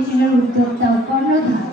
ফাউন্ডেশনের উদ্যোক্তা ও কর্ণধার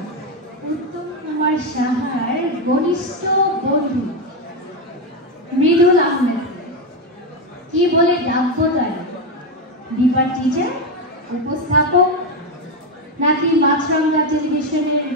উত্তম কুমার সাহার ঘনিষ্ঠ বন্ধু মৃদুল আহমেদ কি বলে ডাকবো তারা? দীপার টিচার, উপস্থাপক, নাকি মাছরাঙ্গা টেলিভিশনের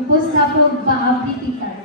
উপস্থাপক বা আবৃত্তিকার?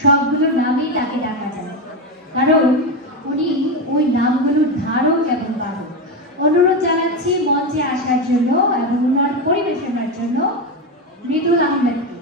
সবগুলো নামেই তাকে ডাকা যায়, কারণ উনি ওই নামগুলোর ধারক এবং বাহক। অনুরোধ জানাচ্ছি মঞ্চে আসার জন্য এবং ওনার পরিবেশনার জন্য মৃদুল আহমেদকে।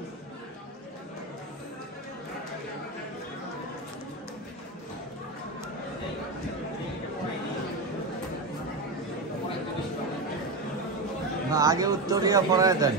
আগে উত্তরীয় পড়ায় দেন।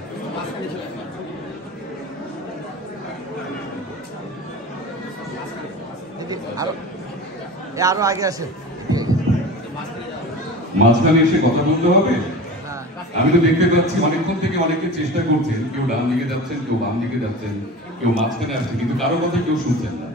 আরো আগে আসে, মাঝখানে এসে কথা বলতে হবে। আমি তো দেখতে পাচ্ছি অনেকক্ষণ থেকে অনেকে চেষ্টা করছেন, কেউ ডান দিকে যাচ্ছেন, কেউ বাম দিকে যাচ্ছেন, কেউ মাঝখানে আসছে, কিন্তু কারো কথা কেউ শুনছেন না।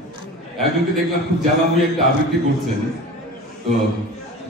একজনকে দেখলাম খুব জ্বালাময় একটা আবৃত্তি করছেন, তো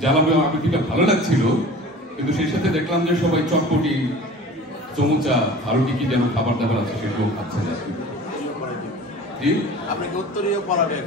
জ্বালাময় আবৃত্তিটা ভালো লাগছিল, কিন্তু সেই সাথে দেখলাম যে সবাই চটপটি, চমচা, আরো কি কি যেন খাবার দাবার আছে সেগুলো খাচ্ছেন। জি, আপনাকে উত্তরীয় পড়াবে।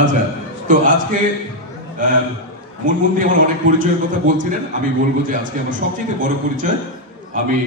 আচ্ছা, তো আজকে মনমন্দি আমার অনেক পরিচয়ের কথা বলছিলেন, আমি বলবো যে আজকে আমার সবচেয়ে বড় পরিচয়, আমি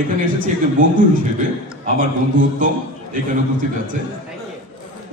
এখানে এসেছি একজন বন্ধু হিসেবে। আমার বন্ধু উত্তম এখানে উপস্থিত আছে।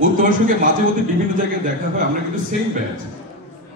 উত্তমের সঙ্গে মাঝে মধ্যে বিভিন্ন জায়গায় দেখা হয়। আমরা কিন্তু সেম ব্যাচ,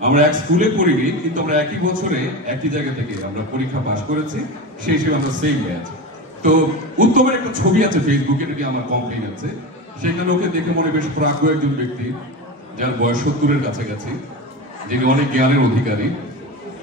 আমরা এক স্কুলে পড়িনি, কিন্তু আমরা একই বছরে একই জায়গা থেকে আমরা পরীক্ষা পাশ করেছি, সেই হিসেবে আমরা সেম ব্যাচ। তো উত্তমের একটা ছবি আছে ফেসবুকে, এটি আমার কমপ্লেন আছে, সেখানে ওকে দেখে মনে বেশ প্রাজ্ঞ একজন ব্যক্তি, যার বয়স 70-এর কাছাকাছি, যিনি অনেক জ্ঞানের অধিকারী।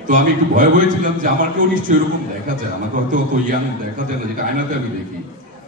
তো আমি একটু ভয়ে ভয়ে ছিলাম যে আমাকেও নিশ্চয়ই এরকম দেখা যায়, আমাকে হয়তো অত ইয়াং দেখা যায় না, যেটা আয়নাতে আমি দেখি।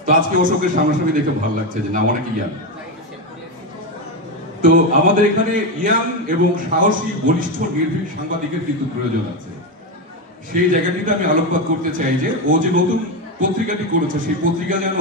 তো আজকে ওসবের সামনাসামনি দেখে ভালো লাগছে যে না, অনেক ইয়াং। তো আমাদের এখানে ইয়াং এবং সাহসী, বলিষ্ঠ, নির্ভীক সাংবাদিকের কিন্তু প্রয়োজন আছে। সেই জায়গাটিতে আমি আলোকপাত করতে চাই যে ও যে নতুন পত্রিকাটি করেছে, সেই পত্রিকা যেন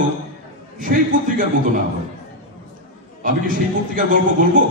সেই পত্রিকার মতো না হয়। আমি কি সেই পত্রিকার গল্প বলবো?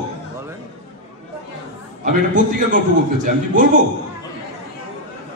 আমি একটা পত্রিকার গল্প বলতে চাই, আমি কি বলবো?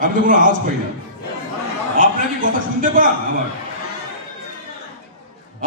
আমি তো কোনো আওয়াজ পাই না। আপনারা কি কথা শুনতে পান আমার?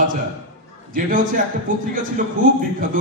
আচ্ছা, যেটা হচ্ছে একটা পত্রিকা ছিল খুব বিখ্যাত,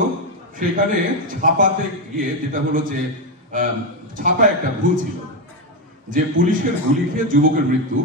সেখানে ছাপাতে গিয়ে যেটা হলো যে ছাপা একটা ভুল ছিল, যে পুলিশের গুলি খেয়ে যুবকের মৃত্যু,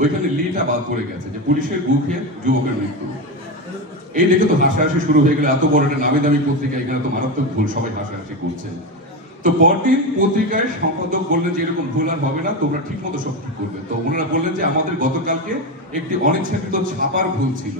ওইখানে লিটা বাদ পড়ে গেছে যে পুলিশের গু খেয়ে যুবকের মৃত্যু। এই দেখে তো হাসাহাসি শুরু হয়ে গেলে, এত বড় একটা নামি দামি পত্রিকা, এখানে তো মারাত্মক ভুল, সবাই হাসাহাসি করছে। তো পরদিন পত্রিকায় সম্পাদক বললেন যে এরকম ভুল আর হবে না, তোমরা ঠিক মতো সব ঠিক করবে। তো ওনারা বললেন যে আমাদের গতকালকে একটি অনিচ্ছাকৃত ছাপার ভুল ছিল,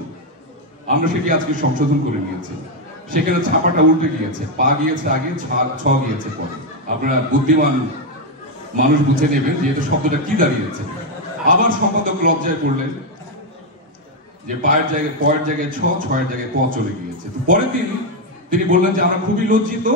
আমরা সেটি আজকে সংশোধন করে নিয়েছি। সেখানে ছাপাটা উল্টে গিয়েছে, পা গিয়েছে আগে, ছ গিয়েছে পরে। আপনারা বুদ্ধিমান মানুষ বুঝে নেবেন যে এটা শব্দটা কি দাঁড়িয়েছে। আবার সম্পাদক লজ্জায় পড়লেন যে পয়ের জায়গায় ছ, ছয়ের জায়গায় প চলে গিয়েছে। তো পরের দিন তিনি বললেন যে আমরা খুবই লজ্জিত,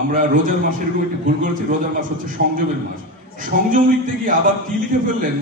আমরা রোজার মাসে এরকম একটি ভুল করেছি, রোজার মাস হচ্ছে সংযমের মাস। সংযম লিখতে গিয়ে আবার কি লিখে ফেললেন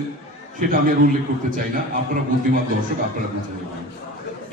সেটা আমি আর উল্লেখ করতে চাই না, আপনারা বুদ্ধিমান দর্শক, আপনারা বুঝে নেবেন।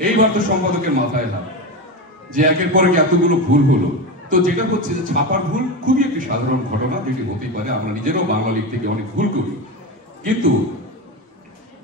এইবার তো সম্পাদকের মাথায় হাত যে একের পরে এতগুলো ভুল হলো। তো যেটা হচ্ছে যে ছাপার ভুল খুবই একটি সাধারণ ঘটনা, যেটি হতেই পারে, আমরা নিজেরাও বাংলা লিখতে গিয়ে অনেক ভুল করি, কিন্তু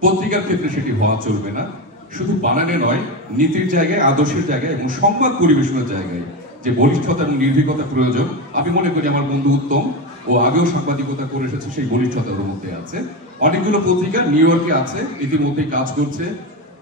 পত্রিকার ক্ষেত্রে সেটি হওয়া চলবে না। শুধু বানানে নয়, নীতির জায়গায়, আদর্শের জায়গায় এবং সংবাদ পরিবেশনের জায়গায় যে বলিষ্ঠতা এবং নির্ভীকতা প্রয়োজন, আমি মনে করি আমার বন্ধু উত্তম ও আগেও সাংবাদিকতা করে এসেছে, সেই বলিষ্ঠতার মধ্যে আছে। অনেকগুলো পত্রিকা নিউ ইয়র্কে আছে, ইতিমধ্যেই কাজ করছে,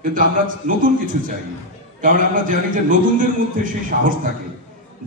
কিন্তু আমরা নতুন কিছু চাই, কারণ আমরা জানি যে নতুনদের মধ্যে সেই সাহস থাকে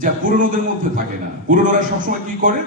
যা পুরনোদের মধ্যে থাকে না। পুরনোরা সবসময় কি করে?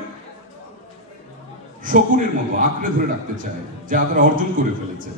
শকুনের মতো আঁকড়ে ধরে রাখতে চায় যা তারা অর্জন করে ফেলেছে,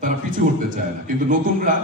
তারা পিছু হতে চায় না। কিন্তু নতুনরা,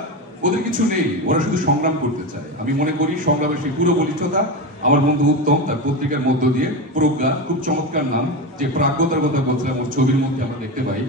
ওদের কিছু নেই, ওরা শুধু সংগ্রাম করতে চায়। আমি মনে করি সংগ্রামের সেই পুরো বলিষ্ঠতা আমার বন্ধু উত্তম তার পত্রিকার মধ্য দিয়ে, প্রজ্ঞা, খুব চমৎকার নাম, যে প্রাজ্ঞতার কথা বলছিলাম ওর ছবির মধ্যে আমরা দেখতে পাই,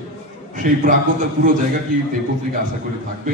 সেই প্রাজ্ঞতার পুরো জায়গাটি এই পত্রিকা আশা করে থাকবে।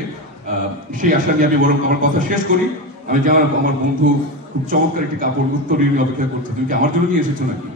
সেই আশা নিয়ে আমি বরং আমার কথা শেষ করি। আমি যে আমার বন্ধু খুব চমৎকার একটি কাপড় উত্তরীয় অপেক্ষা করছে, তুমি কি আমার জন্য নিয়ে এসেছো নাকি?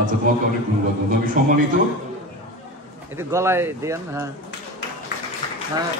আচ্ছা, তোমাকে অনেক ধন্যবাদ বন্ধু, আমি সম্মানিত। এটা গলায় দেন। হ্যাঁ হ্যাঁ,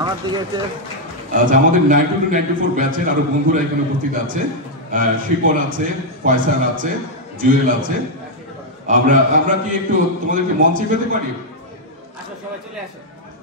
আমার দিকে হচ্ছে। আচ্ছা, আমাদের 92 to 94 ব্যাচের আরো বন্ধুরা এখানে উপস্থিত আছে, শিপন আছে, ফয়সাল আছে, জুয়েল আছে, আমরা আমরা কি একটু তোমাদেরকে মঞ্চে পেতে পারি?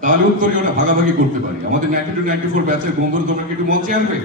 তাহলে উত্তরীয়টা ভাগাভাগি করতে পারি। আমাদের 92-94 ব্যাচের বন্ধুরা তোমরা কি একটু মঞ্চে আসবে?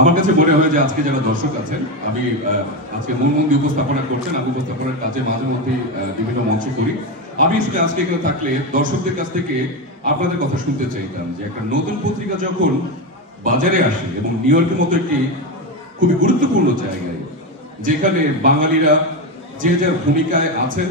আমার কাছে মনে হয় যে আজকে যারা দর্শক আছেন, আমি আজকে মূলমন্দি উপস্থাপনা করছেন, আমি উপস্থাপনার কাজে মাঝে মধ্যে বিভিন্ন মঞ্চে করি। আমি আসলে আজকে এখানে থাকলে দর্শকদের কাছ থেকে আপনাদের কথা শুনতে চাইতাম যে একটা নতুন পত্রিকা যখন বাজারে আসে এবং নিউ ইয়র্কের মতো একটি খুবই গুরুত্বপূর্ণ জায়গায়, যেখানে বাঙালিরা যে যার ভূমিকায় আছেন,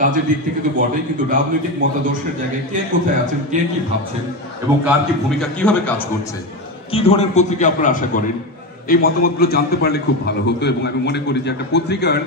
কাজের দিক থেকে তো বটেই, কিন্তু রাজনৈতিক মতাদর্শের জায়গায় কে কোথায় আছেন, কে কি ভাবছেন এবং কার কি ভূমিকা কিভাবে কাজ করছে, কি ধরনের পত্রিকা আপনারা আশা করেন, এই মতামতগুলো জানতে পারলে খুব ভালো হতো। এবং আমি মনে করি যে একটা পত্রিকার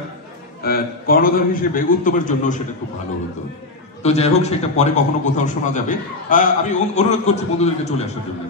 কর্ণধার হিসেবে উত্তমের জন্য সেটা খুব ভালো হতো। তো যাই হোক, সেটা পরে কখনো কোথাও শোনা যাবে। আমি অনুরোধ করছি বন্ধুদেরকে চলে আসার জন্য।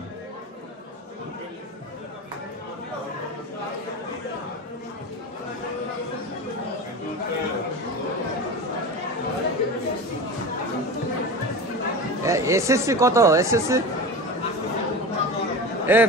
এসএসসি কত? এসএসসি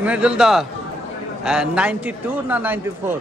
মিডল দা 92 না 94?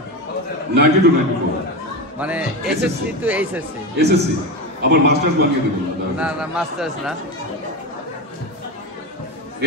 92-94 মানে এসএসসি টু এইচএসসি। এসএসসি আবার মাস্টার্স বানিয়ে দেব না না, মাস্টার্স না।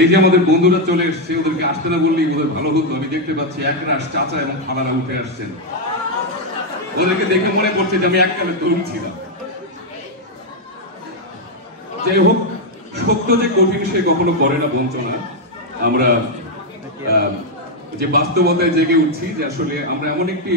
এই যে আমাদের বন্ধুরা চলে এসেছে, ওদেরকে আসতে না বললেই ওদের ভালো হতো। আমি দেখতে পাচ্ছি একরাশ চাচা এবং খালারা উঠে আসছেন। ওদেরকে দেখে মনে পড়ছে যে আমি এককালে তরুণ ছিলাম। যাই হোক, সত্য যে কঠিন সে কখনো করে না বঞ্চনা। আমরা যে বাস্তবতায় জেগে উঠছি যে আসলে আমরা এমন একটি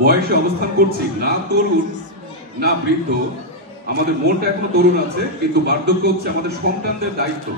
বয়সে অবস্থান করছি, না তরুণ না বৃদ্ধ, আমাদের মনটা এখনো তরুণ আছে, কিন্তু বার্ধক্য হচ্ছে আমাদের সন্তানদের দায়িত্ব।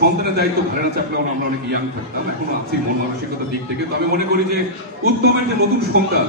সন্তানের দায়িত্ব ঘরে না চাপলেও আমরা অনেক ইয়াং থাকতাম, এখনো আছি মন মানসিকতার দিক থেকে। তো আমি মনে করি যে উত্তমের যে নতুন সন্তান,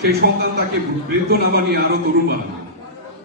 সেই সন্তান তাকে বৃদ্ধ না বানিয়ে আরো তরুণ বানাবে।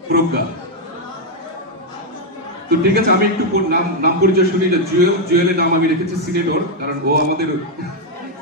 প্রজ্ঞা। তো ঠিক আছে, আমি একটু নাম পরিচয় শুনি। যে জুয়েলের নাম আমি রেখেছি সিনেটর, কারণ ও আমাদের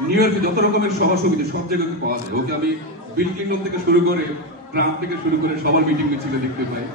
নিউ ইয়র্কে যত রকমের সভা সমিতি সব জায়গাতে পাওয়া যায়। ওকে আমি বিল ক্লিনটন থেকে শুরু করে ট্রাম্প থেকে শুরু করে সবার মিটিং মিছিলে দেখতে পাই।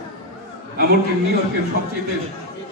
এমনকি নিউ ইয়র্কের সবচেয়ে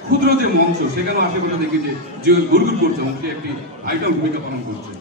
ক্ষুদ্র যে মঞ্চ, সেখানেও আশেপাশে দেখি যে জুয়েল গুড়গুড় করছে এবং সে একটি ভাইটাল ভূমিকা পালন করছে।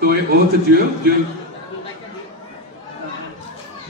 তো ও হচ্ছে জুয়েল।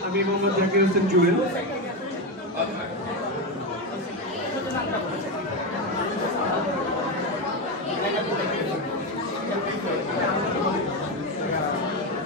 আমি মোহাম্মদ জাকির হোসেন জুয়েল।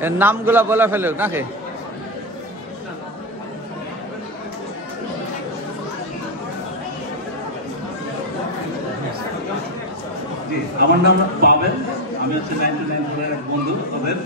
এর নামগুলা বলা ফেলুক নাকি? জি, আমার নাম পাবেল। আমি হচ্ছে 99 এর বন্ধু ওদের।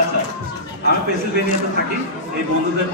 আচ্ছা, আমি পেনসিলভেনিয়াতে থাকি। এই বন্ধুদের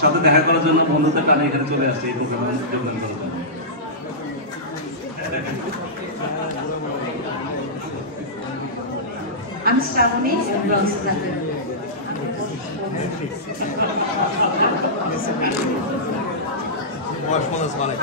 সাথে দেখা করার জন্য, বন্ধুদের টানে এখানে চলে আসছে এই প্রোগ্রামে যোগদান করার জন্য। আমি শ্রাবণী।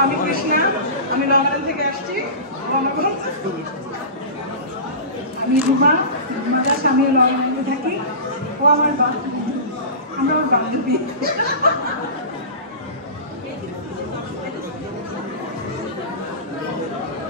আমি কৃষ্ণা, আমি লন্ডন থেকে আসছি। আমি রুমা মাদাস, আমিও লন্ডনে থাকি। ও আমার আমরা ওর বান্ধবী।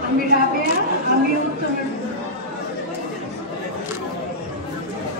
আমি রাবেয়া, আমিও উত্তমের।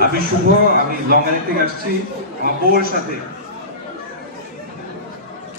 আমি শুভ, আমি লং আইল্যান্ড থেকে আসছি আমার বউয়ের সাথে।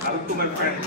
আমি তোমার ফ্রেন্ড।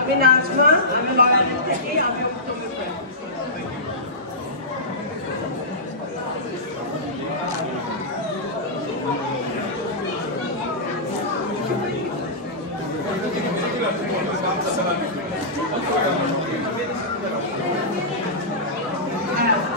আমি নাজমা, আমি লন্ডন থেকে, আমি উত্তমের ফ্রেন্ড।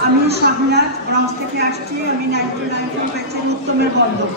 আমি শাহনাজ, ব্রঞ্জ থেকে আসছি। আমি 99 ব্যাচের উত্তমের বন্ধু।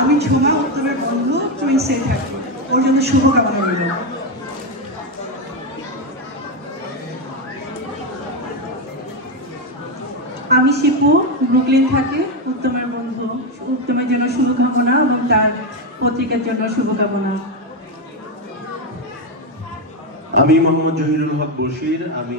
আমি ঝুমা, উত্তমের বন্ধু, টুইন্সে থাকি। ওর জন্য শুভকামনা রইল। আমি শিপু, ব্রুকলিন থাকি, উত্তমের বন্ধু। উত্তমের জন্য শুভকামনা এবং তার পত্রিকার জন্য শুভকামনা। আমি মোহাম্মদ জহিরুল হক বশির, আমি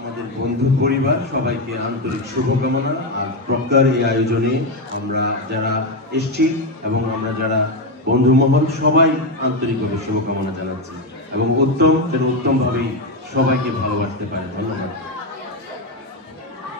আমাদের বন্ধু পরিবার সবাইকে আন্তরিক শুভকামনা। আর প্রজ্ঞার এই আয়োজনে আমরা যারা এসছি এবং আমরা যারা বন্ধু মহল সবাই আন্তরিকভাবে শুভকামনা জানাচ্ছি এবং উত্তম যেন উত্তমভাবেই সবাইকে ভালোবাসতে পারে। ধন্যবাদ।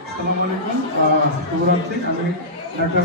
আসসালামু আলাইকুম, শুভরাত্রি। আমি ডাক্তার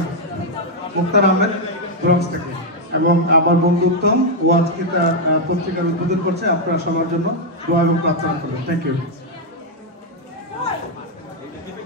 মুক্তার আহমেদ ব্রঙ্কস থেকে, এবং আমার বন্ধু উত্তম ও আজকে তার পত্রিকার উদ্বোধন করছে। আপনারা সবার জন্য দোয়া এবং প্রার্থনা করবেন। Thank you.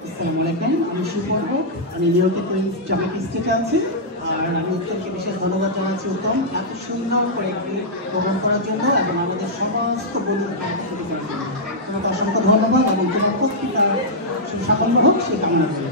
আসসালামু আলাইকুম, আমি সুপর্ব, আমি নিউ ইয়র্কের জামাত স্টেটে আছি। আর আমি উত্তমকে বিশেষ ধন্যবাদ জানাচ্ছি, উত্তম এত সুন্দর করে একটি প্রোগ্রাম করার জন্য এবং আমাদের সমস্ত বন্ধুকে শুরু করার জন্য তোমাকে অসংখ্য ধন্যবাদ এবং তোমার পত্রিকার সাফল্য হোক সে কামনা করি।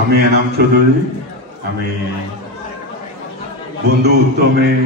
আমি এনাম চৌধুরী, আমি বন্ধু উত্তমের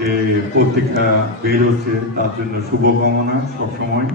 যে পত্রিকা বের হচ্ছে তার জন্য শুভকামনা সবসময়।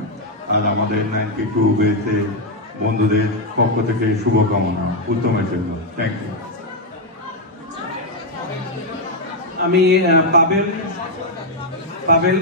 আর আমাদের 92 বেতে বন্ধুদের পক্ষ থেকে শুভকামনা উত্তমের জন্য। Thank you. আমি পাবেল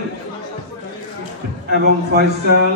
এবং ফয়সাল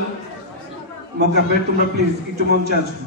মোকাব্বের, তোমরা প্লিজ একটু মঞ্চে আসো।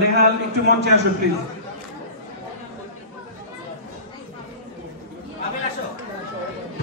নেহাল একটু মঞ্চে আসো প্লিজ।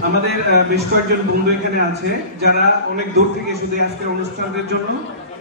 আমাদের বেশ কয়েকজন বন্ধু এখানে আছে যারা অনেক দূর থেকে শুধু আজকের অনুষ্ঠানের জন্য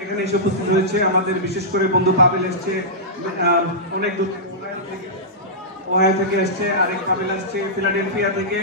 এখানে এসে উপস্থিত হয়েছে। আমাদের বিশেষ করে বন্ধু পাবেল এসছে অনেক দূর থেকে, ওহাইও থেকে আসছে, আরেক পাবেল আসছে ফিলাডেলফিয়া থেকে।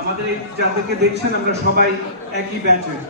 আমাদের এই যাদেরকে দেখছেন আমরা সবাই একই ব্যাচের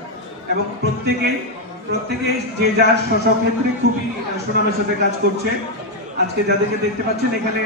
এবং প্রত্যেকে যে যার স্বক্ষেত্রে খুবই সুনামের সাথে কাজ করছে। আজকে যাদেরকে দেখতে পাচ্ছেন এখানে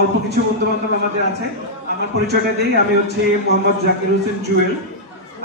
অল্প কিছু বন্ধু বান্ধব আমাদের আছে। আমার পরিচয়টা দিই, আমি হচ্ছে মোহাম্মদ জাকির হোসেন জুয়েল।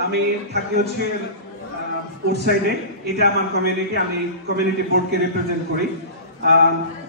আমি থাকি হচ্ছে উডসাইডে, এটা আমার কমিউনিটি, আমি কমিউনিটি বোর্ডকে রিপ্রেজেন্ট করি।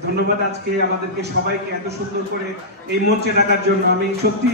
ধন্যবাদ আজকে আমাদেরকে সবাইকে এত সুন্দর করে এই মঞ্চে ডাকার জন্য। আমি সত্যি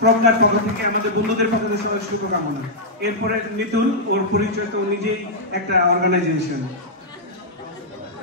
প্রজ্ঞার পক্ষ থেকে আমাদের বন্ধুদের পক্ষ থেকে সবাই শুভকামনা। এরপরে নিতুল, ওর পরিচয় তো নিজেই একটা অর্গানাইজেশন।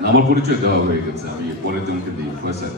আমার পরিচয় দেওয়া হয়ে গেছে, আমি পরে তোমাকে দিই। ফয়সাল,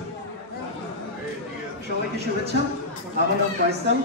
সবাইকে শুভেচ্ছা। আমার নাম ফয়সাল,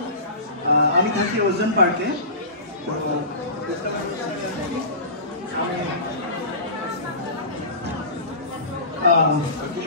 আমি থাকি ওজন পার্কে।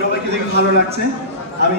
সবাইকে দেখে ভালো লাগছে। আমি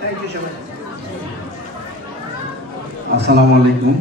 থ্যাংক ইউ সবাই। আসসালামু আলাইকুম।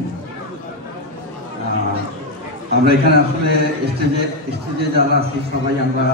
আমরা এখানে আসলে স্টেজে যারা আছি সবাই আমরা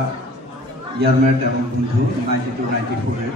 ইয়ারমেট এবং বন্ধু 92-94-এর।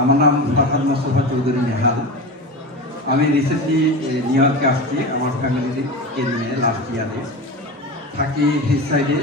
আমার নাম ফারহাদ মোস্তফা চৌধুরী নেহাল। আমি রিসেন্টলি নিউ ইয়র্কে আসছি আমার ফ্যামিলিকে নিয়ে লাস্ট ইয়ারে। থাকি হিল সাইডে।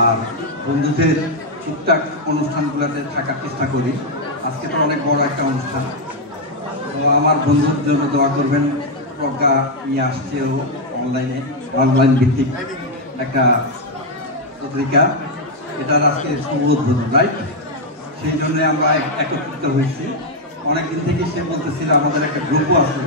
আর বন্ধুদের টুকটাক অনুষ্ঠানগুলোতে থাকার চেষ্টা করি। আজকে তো অনেক বড় একটা অনুষ্ঠান, তো আমার বন্ধুর জন্য দোয়া করবেন। প্রজ্ঞা নিয়ে আসছে ও অনলাইন ভিত্তিক একটা পত্রিকা, এটার আজকে শুভ উদ্বোধন, রাইট? সেই জন্য আমরা একত্রিত হয়েছি। অনেকদিন থেকে সে বলতেছিল আমাদের একটা গ্রুপও আছে,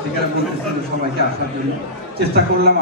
সেখানে বলতেছিল সবাইকে আসার জন্য। চেষ্টা করলাম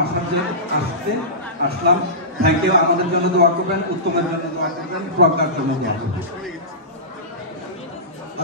আসলাম। Thank you. আমাদের জন্য দোয়া করবেন, উত্তমের জন্য দোয়া করবেন, প্রজ্ঞার জন্য দোয়া করবেন।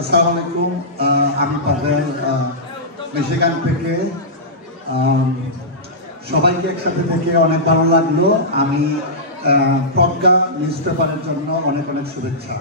আসসালামু আলাইকুম, আমি পাবেল মিশিগান থেকে। সবাইকে একসাথে থেকে অনেক ভালো লাগলো। আমি প্রজ্ঞা নিউজ পেপারের জন্য অনেক অনেক শুভেচ্ছা।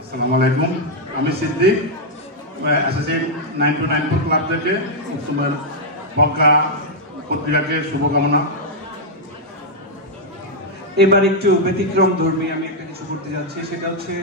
আসসালামু আলাইকুম, আমি সিদ্দিক, অ্যাসোসিয়েট 9294 ক্লাব থেকে। তোমার প্রজ্ঞা পত্রিকাকে শুভকামনা। এবার একটু ব্যতিক্রম ধর্মী আমি একটা কিছু করতে যাচ্ছি, সেটা হচ্ছে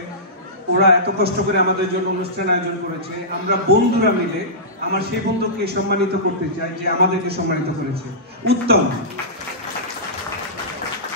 ওরা এত কষ্ট করে আমাদের জন্য অনুষ্ঠান আয়োজন করেছে। আমরা বন্ধুরা মিলে আমার সেই বন্ধুকে সম্মানিত করতে চাই যে আমাদেরকে সম্মানিত করেছে। উত্তম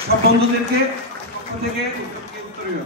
সব বন্ধুদেরকে থেকে উত্তরীয়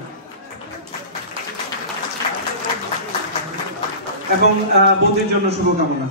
এবং বন্ধুদের জন্য শুভকামনা।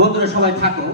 বন্ধুরা সবাই থাকো,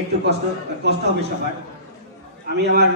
একটু কষ্ট হবে সবার। আমি আমার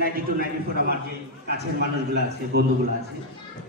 92-94 আমার যে কাছের মানুষগুলো আছে, বন্ধুগুলো আছে,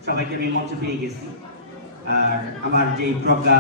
সবাইকে আমি মঞ্চে পেয়ে গেছি। আর আমার যেই প্রজ্ঞা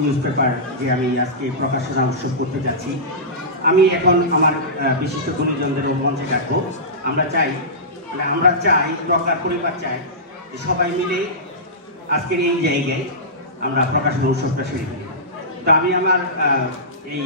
নিউজ পেপার যে আমি আজকে প্রকাশনা উৎসব করতে যাচ্ছি, আমি এখন আমার বিশিষ্ট গুণীজনদেরও মঞ্চে ডাকবো। আমরা চাই মানে আমরা চাই, প্রজ্ঞার পরিবার চাই যে সবাই মিলে আজকের এই জায়গায় আমরা প্রকাশনা উৎসবটা সেরে ফেলি। তো আমি আমার এই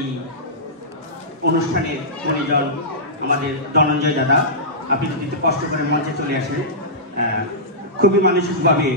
অনুষ্ঠানের পরিজন আমাদের ধনঞ্জয় দাদা, আপনি যদি একটু কষ্ট করে মঞ্চে চলে আসেন, খুবই মানসিকভাবে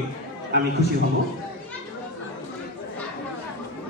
আমি খুশি হব।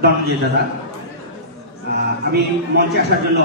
ধনঞ্জয় দাদা, আমি মঞ্চে আসার জন্য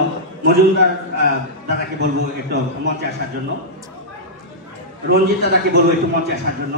মজুমদার দাদাকে বলবো একটু মঞ্চে আসার জন্য, রঞ্জিত দাদাকে বলবো একটু মঞ্চে আসার জন্য,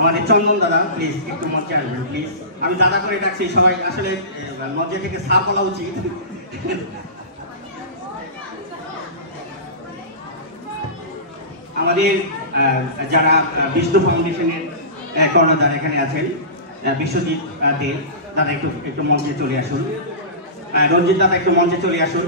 আমাদের চন্দন দাদা প্লিজ একটু মঞ্চে আসবেন প্লিজ। আমি দাদা করে ডাকছি, সবাই আসলে মঞ্চে থেকে সাপ বলা উচিত। আমাদের যারা বিষ্ণু ফাউন্ডেশনের কর্ণধার এখানে আছেন, বিশ্বজিৎ দেব দাদা একটু মঞ্চে চলে আসুন, রঞ্জিত দাদা একটু মঞ্চে চলে আসুন,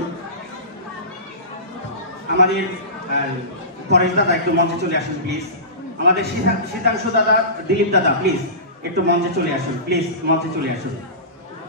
আমাদের পরেশ দাদা একটু মঞ্চে চলে আসুন প্লিজ, আমাদের শীতাংশু দাদা, দিলীপ দাদা প্লিজ একটু মঞ্চে চলে আসুন, প্লিজ মঞ্চে চলে আসুন,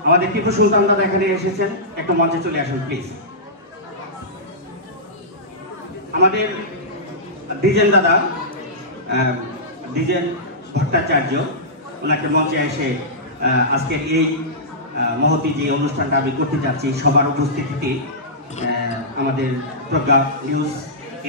আমাদের টিপু সুলতান দাদা এখানে এসেছেন, একটু মঞ্চে চলে আসুন প্লিজ, আমাদের দ্বিজেন দাদা, দ্বিজেন ভট্টাচার্য, ওনাকে মঞ্চে এসে আজকের এই মহতি যে অনুষ্ঠানটা আমি করতে যাচ্ছি সবার উপস্থিতিতে আমাদের প্রজ্ঞা নিউজ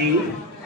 এই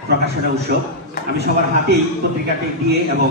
প্রকাশনা উৎসব আমি সবার হাতেই পত্রিকাটি দিয়ে এবং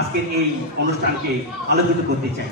আজকের এই অনুষ্ঠানকে আলোকিত করতে চাই।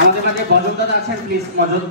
আমাদের মাঝে বজন দাদা আছেন, প্লিজ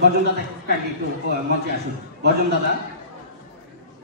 বজন দাদা কাইন্ডলি একটু মঞ্চে আসুন। বজন দাদা,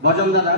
বজন দাদা,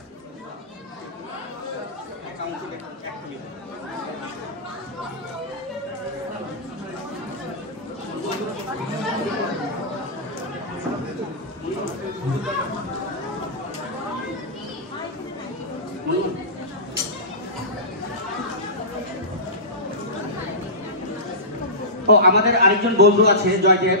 ও আমাদের আরেকজন বন্ধু আছে জয়দেব,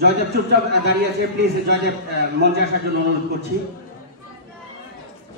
জয়দেব চুপচাপ দাঁড়িয়ে আছে, প্লিজ জয়দেব মঞ্চে আসার জন্য অনুরোধ করছি।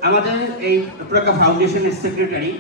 আমাদের এই প্রজ্ঞা ফাউন্ডেশনের সেক্রেটারি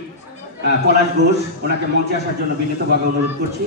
পলাশ ঘোষ, ওনাকে মঞ্চে আসার জন্য বিনীতভাবে অনুরোধ করছি।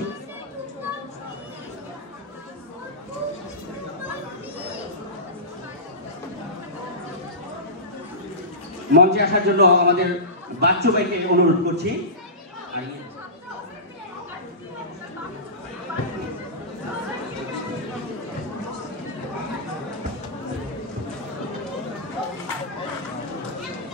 মঞ্চে আসার জন্য আমাদের বাচ্চু ভাইকে অনুরোধ করছি।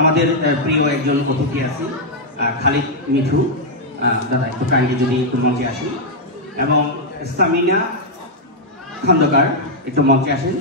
আমাদের প্রিয় একজন অতিথি আছে খালিদ মিঠু দাদা, একটু কাইন্ডলি যদি একটু মঞ্চে আসেন, এবং সামিনা খন্দকার একটু মঞ্চে আসেন।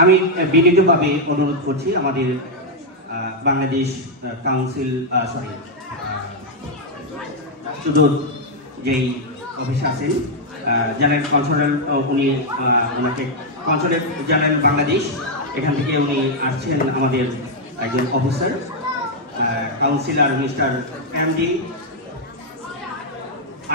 আমি বিনীতভাবে অনুরোধ করছি আমাদের বাংলাদেশ কাউন্সিল সুদূর যেই অফিস আছেন জেনারেল কনসুলেট, উনি ওনাকে কনসুলেট জেনারেল বাংলাদেশ, এখান থেকে উনি আসছেন আমাদের একজন officer councillor mister MD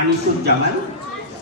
Anisuzzaman,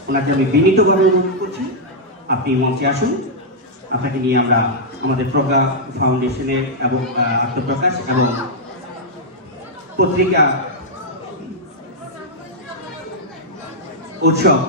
ওনাকে আমি বিনীতভাবে অনুরোধ করছি আপনি মঞ্চে আসুন। আপনাকে নিয়ে আমরা আমাদের প্রজ্ঞা ফাউন্ডেশনের এবং আত্মপ্রকাশ এবং পত্রিকা উৎসব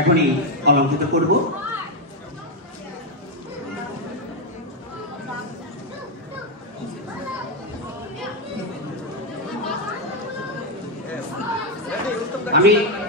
এখনই অলঙ্কৃত করব।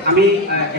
আমি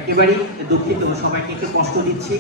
একেবারেই দুঃখিত, সবাইকে একটু কষ্ট দিচ্ছি।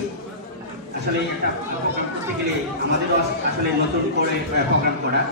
আসলে একটা প্রোগ্রাম করতে গেলে আমাদেরও আসলে নতুন করে প্রোগ্রাম করা,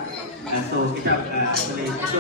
তো এটা আসলে একটু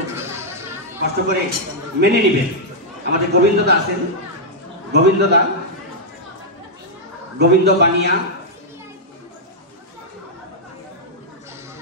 কষ্ট করে মেনে নেবেন। আমাদের গোবিন্দদা আছেন, গোবিন্দদা, গোবিন্দ বানিয়া,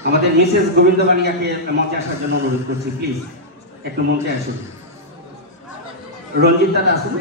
আমাদের মিসেস গোবিন্দ বানিয়াকে মঞ্চে আসার জন্য অনুরোধ করছি, প্লিজ একটু মঞ্চে আসুন। রঞ্জিত দাদা আসুন।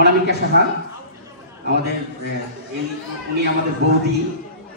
অনামিকা সাহা আমাদের উনি আমাদের বৌদি,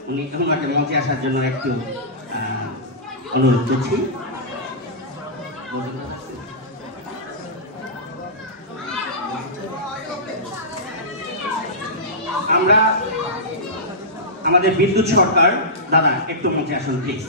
উনি ওনাকে মঞ্চে আসার জন্য একটু অনুরোধ করছি। আমরা আমাদের বিদ্যুৎ সরকার দাদা একটু মঞ্চে আসুন প্লিজ।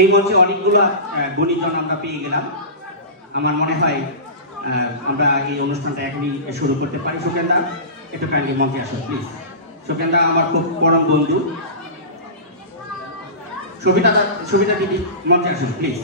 এই মঞ্চে অনেকগুলো গুণীজন আমরা পেয়ে গেলাম। আমার মনে হয় আমরা এই অনুষ্ঠানটা এখনই শুরু করতে পারি। সুকেন্দা একটু কাইন্ডলি মঞ্চে আসুন প্লিজ। সুকেন্দা আমার খুব পরম বন্ধু। সবিতা দিদি মঞ্চে আসুন প্লিজ।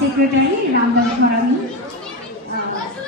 সেক্রেটারি রামদাস ঘরামি,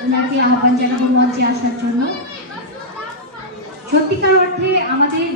ওনাকে আহ্বান জানাবো মঞ্চে আসার জন্য। সত্যিকার অর্থে আমাদের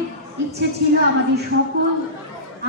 ইচ্ছে ছিল আমাদের সকল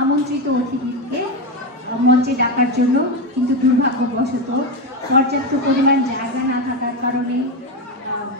আমন্ত্রিত অতিথিকে মঞ্চে ডাকার জন্য, কিন্তু দুর্ভাগ্যবশত পর্যাপ্ত পরিমাণ জায়গা না থাকার কারণে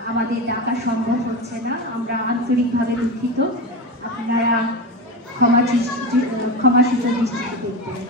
আমাদের ডাকা সম্ভব হচ্ছে না। আমরা আন্তরিকভাবে দুঃখিত, আপনারা ক্ষমাসূচক দৃষ্টিতে দেখবেন।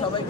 সবাই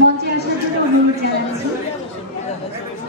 মঞ্চে আসার জন্য অনুরোধ জানাচ্ছি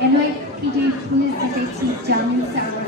NYPD police detective Jamil Sarwar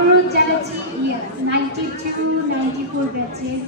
অনুরোধ জানাচ্ছি 92-94 ব্যাচের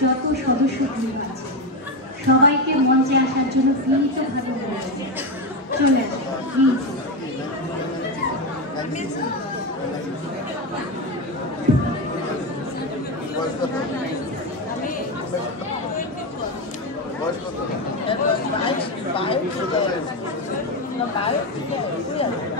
যত সদস্য আছে সবাইকে মঞ্চে আসার জন্য বিনীতভাবে চলে আসুন প্লিজ।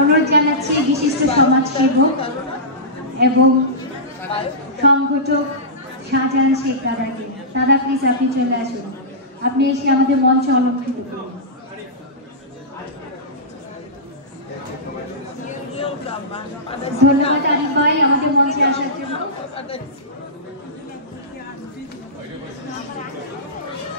অনুরোধ জানাচ্ছি বিশিষ্ট সমাজসেবক এবং সংগঠক শাহজাহান শেখ দাদাকে। দাদা প্লিজ আপনি চলে আসুন, আপনি এসে আমাদের মঞ্চ অলঙ্কৃত করুন। ধন্যবাদ আরিফ ভাই আমাদের মঞ্চে আসার জন্য।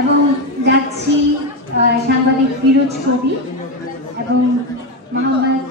এবং যাচ্ছি সাংবাদিক ফিরোজ কবি এবং মোহাম্মদ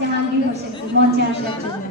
জাহাঙ্গীর হোসেন মঞ্চে আসার জন্য।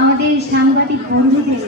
আমাদের সাংবাদিক বন্ধুদের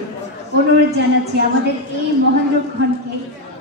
অনুরোধ জানাচ্ছি আমাদের এই মহেন্দ্রক্ষণকে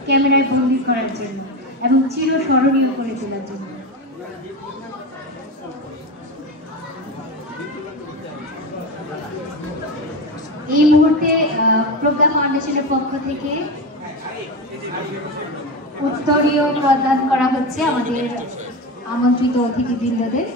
ক্যামেরায় বন্দী করার জন্য এবং চিরস্মরণীয় করে তোলার জন্য। এই মুহূর্তে প্রজ্ঞা ফাউন্ডেশনের পক্ষ থেকে উত্তরীয় প্রদান করা হচ্ছে আমাদের আমন্ত্রিত অতিথিবৃন্দদের।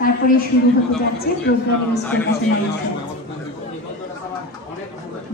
তারপরে শুরু হতে যাচ্ছে প্রজ্ঞা নিউজ প্রমোশনাল।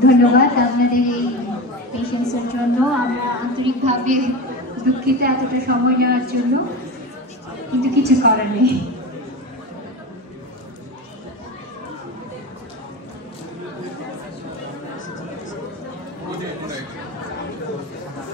ধন্যবাদ আপনাদের এই পেশেন্সের জন্য। আমরা আন্তরিকভাবে দুঃখিত এতটা সময় নেওয়ার জন্য, কিন্তু কিছু করার নেই।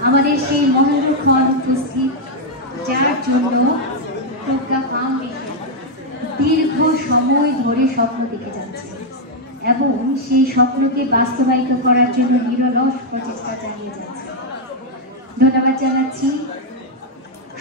আমাদের সেই মহেন্দ্রক্ষণ উপস্থিত, যার জন্য প্রজ্ঞা ফাউন্ডেশন দীর্ঘ সময় ধরে স্বপ্ন দেখে যাচ্ছে এবং সেই স্বপ্নকে বাস্তবায়িত করার জন্য নিরলস প্রচেষ্টা চালিয়ে যাচ্ছে। ধন্যবাদ জানাচ্ছি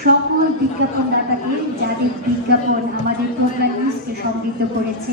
সকল বিজ্ঞাপনদাতাকে, যাদের বিজ্ঞাপন আমাদের প্রজ্ঞা নিউজকে সমৃদ্ধ করেছে।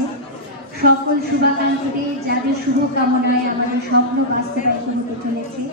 সকল শুভাকাঙ্ক্ষীদের, যাদের শুভকামনায় আমাদের স্বপ্ন বাস্তবায়িত হতে চলেছে।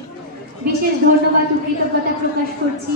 বিশেষ ধন্যবাদ ও কৃতজ্ঞতা প্রকাশ করছি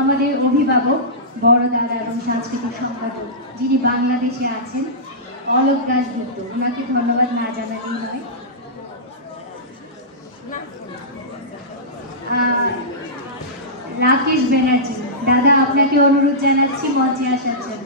আমাদের অভিভাবক, বড় দাদা এবং সাংস্কৃতিক সম্পাদক যিনি বাংলাদেশে আছেন, অলোক দাশগুপ্ত। ওনাকে ধন্যবাদ না জানালেই নয়। রাকেশ ব্যানার্জি দাদা, আপনাকে অনুরোধ জানাচ্ছি মঞ্চে আসার জন্য।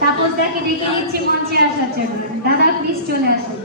তাপসদাকে ডেকে নিচ্ছি মঞ্চে আসার জন্য। দাদা প্লিজ চলে আসুন।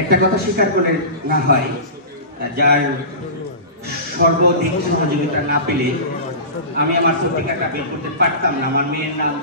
একটা কথা স্বীকার করে না হয়, যার সর্বাধিক সহযোগিতা না পেলে আমি আমার পত্রিকাটা বের করতে পারতাম না, আমার মেয়ের নাম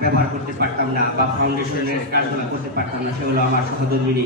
ব্যবহার করতে পারতাম না, বা ফাউন্ডেশনের কাজগুলো করতে পারতাম না। সেগুলো আমার সহধর্মিনী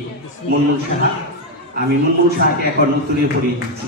মুনমুন সাহা। আমি মুনমুন সাহাকে এখন উত্তরীয় পরিয়ে দিচ্ছি।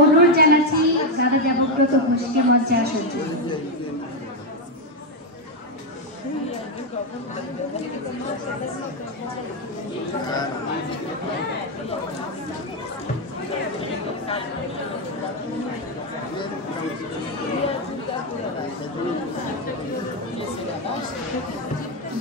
অনুরোধ জানাচ্ছি দাদা দেবব্রত ঘোষকে মঞ্চে আসার জন্য।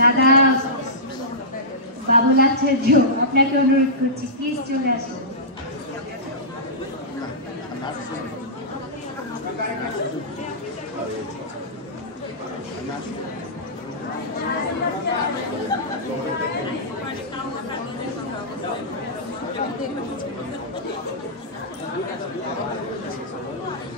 দাদা বাবুল আচার্য, আপনাকে অনুরোধ করছি প্লিজ চলে আসুন।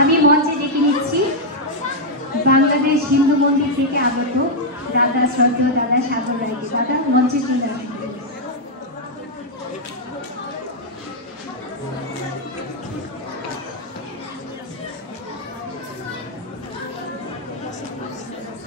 আমি মঞ্চে ডেকে নিচ্ছি বাংলাদেশ হিন্দু মন্দির থেকে আগত দাদা শ্রদ্ধেয় দাদা সাগর রায়কে। দাদা মঞ্চে চলে আসুন।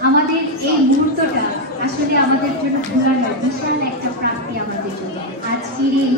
আমাদের এই মুহূর্তটা আসলে আমাদের জন্য ভোলার বিশাল একটা প্রাপ্তি আমাদের জন্য। আজকের এই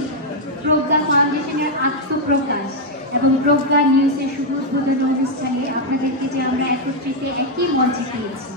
প্রজ্ঞা ফাউন্ডেশনের আত্মপ্রকাশ এবং প্রজ্ঞা নিউজের শুভ উদ্বোধন অনুষ্ঠানে আপনাদেরকে যে আমরা একত্রিত একই মঞ্চে পেয়েছি,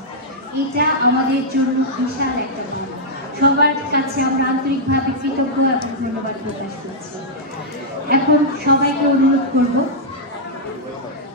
এটা আমাদের জন্য বিশাল একটা পাওনা। সবার কাছে আমরা আন্তরিকভাবে কৃতজ্ঞ এবং ধন্যবাদ প্রকাশ করছি। এখন সবাইকে অনুরোধ করব,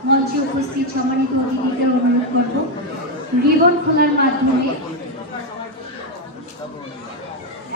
মঞ্চে উপস্থিত সম্মানিত অতিথিদের অনুরোধ করব রিবন খোলার মাধ্যমে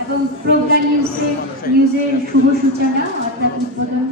এবং প্রজ্ঞা নিউজের শুভ সূচনা অর্থাৎ উদ্বোধন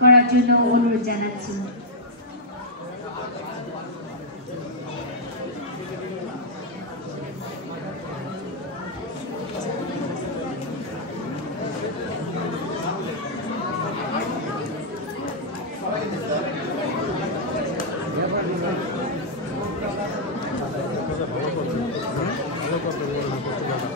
করার জন্য অনুরোধ জানাচ্ছি।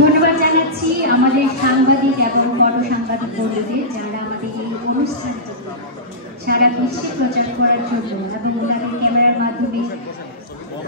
ধন্যবাদ জানাচ্ছি আমাদের সাংবাদিক এবং ফটো সাংবাদিক বন্ধুদের, যারা আমাদের এই অনুষ্ঠানটি সারা বিশ্বে প্রচার করার জন্য এবং তাদের ক্যামেরার মাধ্যমে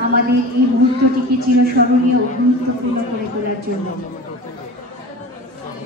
আমাদের এই মুহূর্তটিকে চিরস্মরণীয় ও গুরুত্বপূর্ণ করে তোলার জন্য।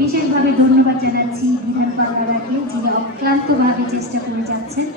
বিশেষভাবে ধন্যবাদ জানাচ্ছি বিধান পাল্লারাকে, যিনি অক্লান্তভাবে চেষ্টা করে যাচ্ছেন।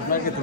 আপনাকে তো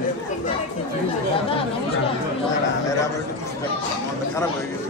খারাপ হয়ে গেছে।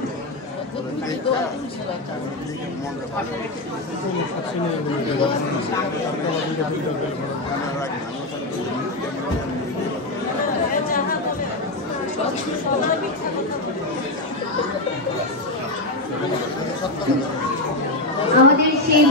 আমাদের সেই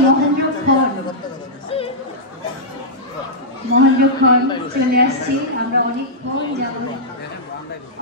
মহেন্দ্রক্ষণ চলে আসছে। আমরা অনেকক্ষণ যাবত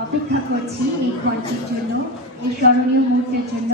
অপেক্ষা করছি এই ক্ষণটির জন্য, এই স্মরণীয় মুহূর্তের জন্য।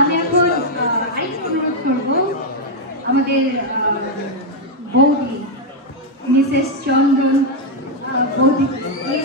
আমি এখন আরেকটু অনুরোধ করবো আমাদের বৌদি মিসেস চন্দন বৌদি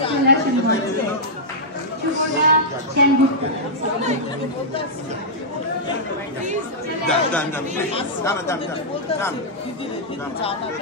চলে আসেন বলছে সুপর্ণা সেনগুপ্ত।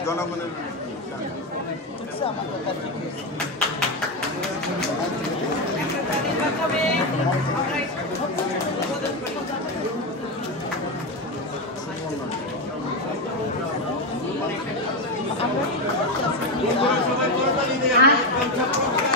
জনগণের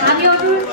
আমি অনুরোধ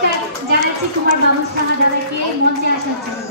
জানাচ্ছি কুমার বাবু সাহা দাদাকে মঞ্চে আসার জন্য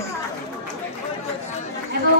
এবং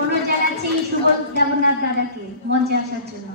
অনুরোধ জানাচ্ছি সুবোধ দেবনাথ দাদাকে মঞ্চে আসার জন্য।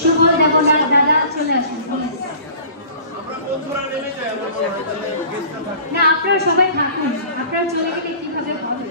সুবোধ দেবনাথ দাদা চলে আসুন। না, আপনারা সবাই থাকুন, আপনারা চলে গেলে কিভাবে হবে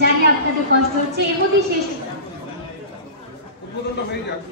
জানি আপনাদের কষ্ট হচ্ছে। এর মধ্যে শেষ।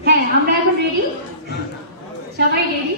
হ্যাঁ, আমরা এখন রেডি, সবাই রেডি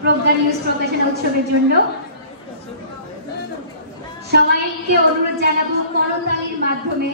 প্রজ্ঞা নিউজ প্রকাশনা উৎসবের জন্য। সবাইকে অনুরোধ জানাবো করতালির মাধ্যমে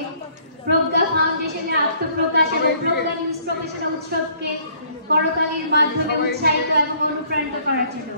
প্রজ্ঞা ফাউন্ডেশনের আত্মপ্রকাশ এবং প্রজ্ঞা নিউজ প্রকাশনা উৎসবকে করতালির মাধ্যমে উৎসাহিত এবং অনুপ্রাণিত করার জন্য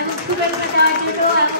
এবং শুভেচ্ছা দেওয়ার জন্য এবং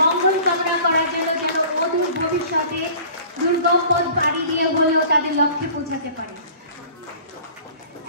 মঙ্গল কামনা করার জন্য যেন অদূর ভবিষ্যতে দুর্গম পথ পাড়ি দিয়ে হলেও তাদের লক্ষ্যে পৌঁছাতে পারে।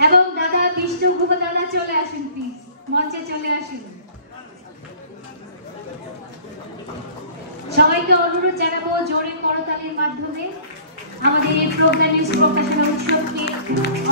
এবং দাদা বিষ্ণু গুহ দাদা চলে আসুন, প্লিজ মঞ্চে চলে আসুন। সবাইকে অনুরোধ জানাবো জোরে করতালির মাধ্যমে আমাদের এই প্রজ্ঞা নিউজ প্রকাশনা উৎসবকে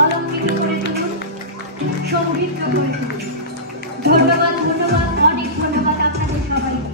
অলঙ্কৃত করে তুলুন, সমৃদ্ধ করে তুলুন। ধন্যবাদ, ধন্যবাদ, অনেক ধন্যবাদ আপনাদের সবাইকে।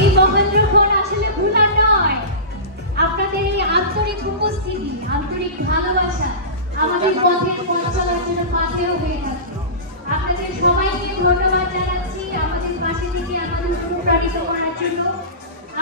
এই মহেন্দ্রক্ষণ আসলে ভুলার নয়, আপনাদের এই আন্তরিক উপস্থিতি, আন্তরিক ভালোবাসা আমাদের পথের পথ চলার জন্য পাথেয় হয়ে থাকে। আপনাদের সবাইকে ধন্যবাদ জানাচ্ছি আমাদের পাশে থেকে আমাদের অনুপ্রাণিত করার জন্য।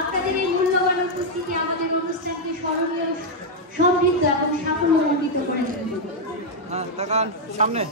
আপনাদের এই মূল্যবান উপস্থিতি আমাদের অনুষ্ঠানকে স্মরণীয়, সমৃদ্ধ এবং সাফল্যমণ্ডিত করে তুলবে। সামনে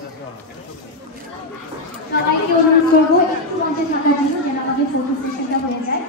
সবাইকে অনুরোধ করবো একটু মঞ্চে থাকার জন্য যেন আমাদের ফটো সেশনটা হয়ে যায়।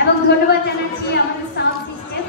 এবং ধন্যবাদ জানাচ্ছি আমাদের সাউন্ড সিস্টেম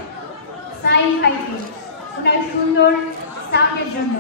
সাইন ভাইকে ওনার সুন্দর সাউন্ডের জন্য।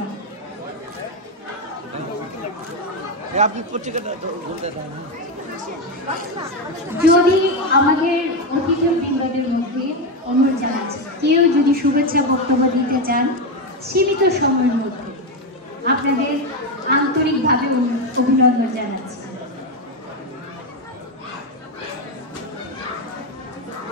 যদি আমাদের অতিথিবৃন্দদের মধ্যে অনুরোধ জানাচ্ছি কেউ যদি শুভেচ্ছা বক্তব্য দিতে চান সীমিত সময়ের মধ্যে, আপনাদের আন্তরিকভাবে অভিনন্দন জানাচ্ছি।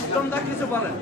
উত্তমদা কিছু বলেন।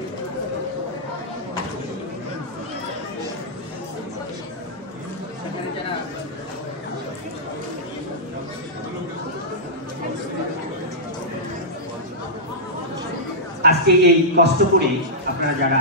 আজকে এই কষ্ট করে আপনারা যারা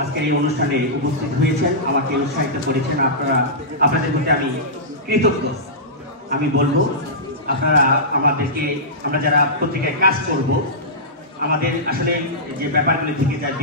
আজকের এই অনুষ্ঠানে উপস্থিত হয়েছেন, আমাকে উৎসাহিত করেছেন, আপনাদের প্রতি আমি কৃতজ্ঞ। আমি বলবো আপনারা আমাদেরকে, আমরা যারা পত্রিকায় কাজ করব, আমাদের আসলে যে ব্যাপারগুলি থেকে যায়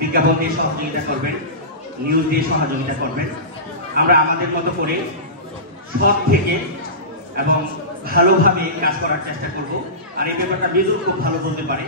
বিজ্ঞাপন দিয়ে সহযোগিতা করবেন, নিউজ দিয়ে সহযোগিতা করবেন। আমরা আমাদের মতো করে সৎ থেকে এবং ভালোভাবে কাজ করার চেষ্টা করব। আর এই ব্যাপারটা মৃদুল খুব ভালো বলতে পারে,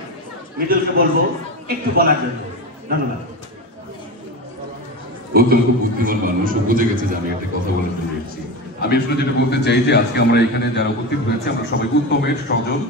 মৃদুলকে বলবো একটু বলার জন্য। ধন্যবাদ। অত্যন্ত বুদ্ধিমান মানুষ, বুঝে গেছে যে আমি একটা কথা বলে ফেলে এসেছি। আমি আসলে যেটা বলতে চাই যে আজকে আমরা এখানে যারা উপস্থিত হয়েছে আমরা সবাই উত্তমের স্বজন,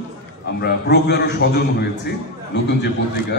আমরা প্রজ্ঞারও স্বজন হয়েছি নতুন যে পত্রিকা।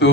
তো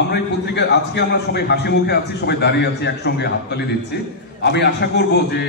আমরা এই পত্রিকার আজকে আমরা সবাই হাসি মুখে আছি, সবাই দাঁড়িয়ে আছি, একসঙ্গে হাততালি দিচ্ছি। আমি আশা করব যে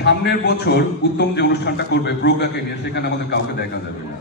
সামনের বছর উত্তম যে অনুষ্ঠানটা করবে প্রজ্ঞাকে নিয়ে, সেখানে আমাদের কাউকে দেখা যাবে না,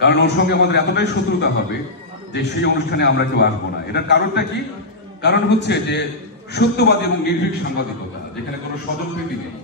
কারণ ওর সঙ্গে আমাদের এতটাই শত্রুতা হবে যে সেই অনুষ্ঠানে আমরা কেউ আসবো না। এটার কারণটা কি? কারণ হচ্ছে যে সত্যবাদী এবং নির্ভীক সাংবাদিকতা, যেখানে কোনো স্বজনপ্রীতি নেই।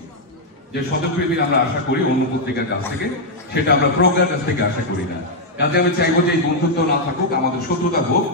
যে স্বজনপ্রীতি আমরা আশা করি অন্য পত্রিকার কাছ থেকে, সেটা আমরা প্রজ্ঞার কাছ থেকে আশা করি না। যাতে আমি চাইবো যে এই বন্ধুত্ব না থাকুক, আমাদের শত্রুতা হোক।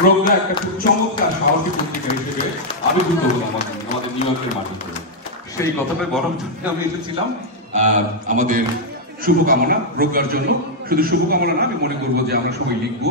প্রজ্ঞা একটা খুব চমৎকার সাহসী পত্রিকা হিসেবে আবির্ভূত হলো আমাদের নিউ ইয়র্কের মাটিতে। সেই কথাটা বরং আমি এসেছিলাম আমাদের শুভকামনা প্রজ্ঞার জন্য। শুধু শুভকামনা না, আমি মনে করবো যে আমরা সবাই লিখবো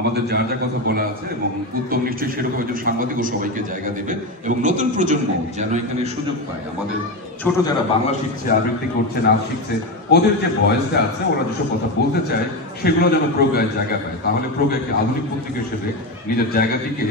আমাদের যার যা কথা বলা আছে, এবং উত্তম নিশ্চয়ই সেরকম একজন সাংবাদিকও সবাইকে জায়গা দেবে, এবং নতুন প্রজন্ম যেন এখানে সুযোগ পায়। আমাদের ছোট যারা বাংলা শিখছে, আবৃত্তি করছে, নাচ শিখছে, ওদের যে ভয়েসটা আছে, ওরা যেসব কথা বলতে চায় সেগুলো যেন প্রজ্ঞায় জায়গা পায়। তাহলে প্রজ্ঞা একটি আধুনিক পত্রিকা হিসেবে নিজের জায়গাটিকে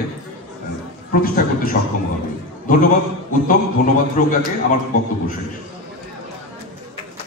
প্রতিষ্ঠা করতে সক্ষম হবে। ধন্যবাদ উত্তম, ধন্যবাদ প্রজ্ঞাকে। আমার বক্তব্য শেষ।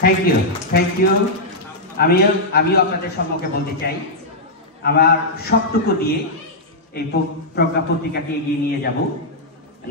Thank you. আমিও আপনাদের সম্মুখে বলতে চাই, আমার সবটুকু দিয়ে এই প্রজ্ঞা পত্রিকাকে এগিয়ে নিয়ে যাব,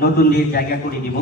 নতুনদের জায়গা করে দিব,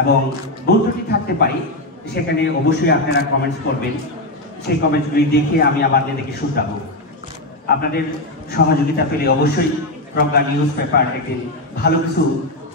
এবং ভুল ত্রুটি থাকতে পারি সেখানে অবশ্যই আপনারা কমেন্টস করবেন। সেই কমেন্টসগুলি দেখে আমি আবার নিজেকে শুধরাবো। আপনাদের সহযোগিতা পেলে অবশ্যই প্রজ্ঞা নিউজ পেপার একদিন ভালো কিছু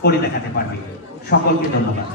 করে দেখাতে পারবে। সকলকে ধন্যবাদ।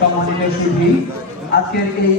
সম্মানিত শিল্পী, আজকের এই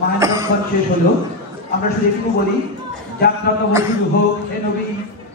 মহানগর শেষ হলো। আমরা শুধু একটু বলি, যাত্রা তব শুরু হোক হে নবী,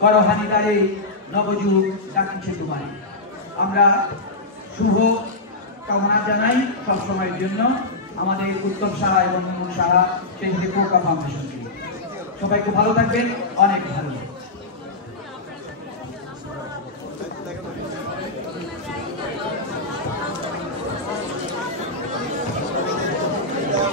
করহানি দ্বারে নবযুগ ডাকিছে তোমায়। আমরা শুভ কামনা জানাই সবসময়ের জন্য আমাদের উত্তম সাহা এবং মন সাহা, সেই সাথে প্রজ্ঞা ফাউন্ডেশনকে। সবাই খুব ভালো থাকবেন, অনেক ভালো।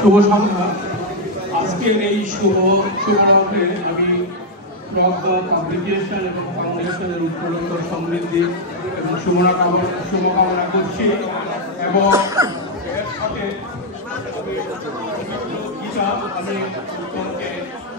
শুভ সন্ধ্যা। আজকের এই শুভরঙ্গে আমি প্রজ্ঞা পাবলিকেশন এবং ফাউন্ডেশনের উৎপন্ন সমৃদ্ধি এবং শুভকামনা করছি, এবং এর সাথে গীতা আমি উত্তমকে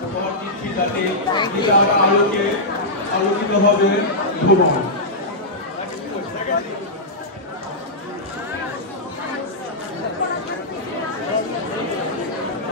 উপহার দিচ্ছি যাতে গীতার আলোকে আলোকিত হবে ভুবন।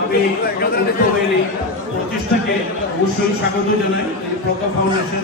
আমি উত্তমের এই প্রতিষ্ঠাকে অবশ্যই স্বাগত জানাই। প্রজ্ঞা ফাউন্ডেশন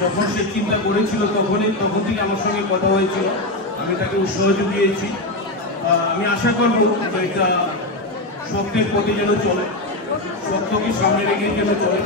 যখন সে চিন্তা করেছিল তখন থেকে আমার সঙ্গে কথা হয়েছিল, আমি তাকে উৎসাহ দিয়েছি। আমি আশা করব এটা সত্যের পথে যেন চলে, সত্যকে সামনে রেখে যেন চলে,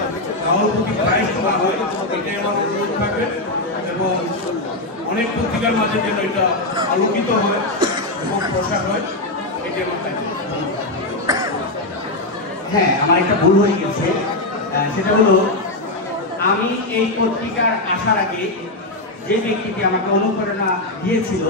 কারোর প্রতি প্রায় করা হয়, এটাই আমার অনুরোধ থাকবে, এবং অনেক পত্রিকার মাঝে যেন এটা আলোকিত হয় এবং প্রসার হয়, এটাই আমার কাছে। হ্যাঁ, আমার একটা ভুল হয়ে গেছে, সেটা হলো আমি এই পত্রিকার আসার আগে যে ব্যক্তিটি আমাকে অনুপ্রেরণা দিয়েছিল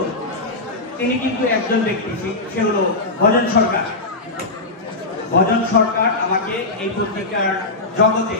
তিনি কিন্তু একজন ব্যক্তি, সে হলো ভজন সরকার। ভজন সরকার আমাকে এই পত্রিকার জগতে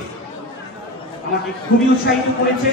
আমাকে খুবই উৎসাহিত করেছে।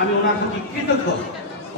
আমি ওনার প্রতি কৃতজ্ঞ।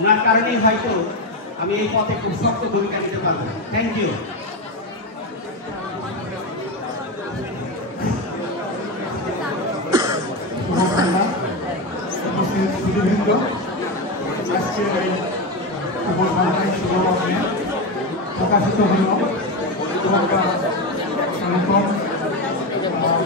ওনার কারণেই হয়তো আমি এই পথে খুব শক্ত ভূমিকা নিতে পারবো। Thank you. প্রকাশিত হল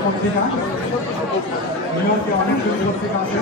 পত্রিকা। নিউ ইয়র্কে অনেকগুলি পত্রিকা আছে,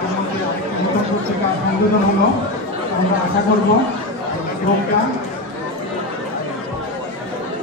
তার মধ্যে নতুন পত্রিকা সংযোজন হলো। আমরা আশা করব প্রজ্ঞা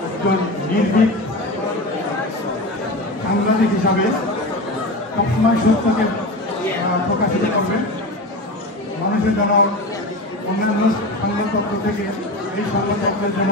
একজন নির্ভীক সাংবাদিক হিসাবে সবসময় সত্যকে প্রকাশিত করবে। মানুষের যেন অন্যান্য সংবাদপত্র থেকে এই সংবাদপত্রের জন্য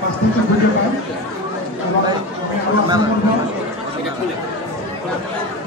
বাস্তবতা খুঁজে পায়।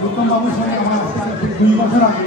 উত্তম বাবুর সঙ্গে আমার 2 বছর আগে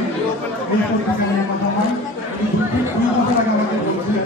এই পত্রিকা নিয়ে কথা হয়। 2 বছর আগে আমাকে বলছিলেন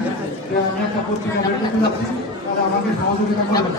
যে আমি একটা পত্রিকা বের করতে যাচ্ছি, তাহলে আমাকে সহযোগিতা করবেন।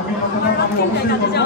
আমি কথাটা আমি অবশ্যই করবো।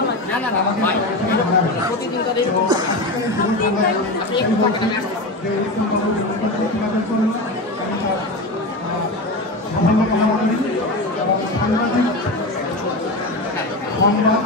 সাফল্য কামনা করি এবং সাংবাদিক সংবাদ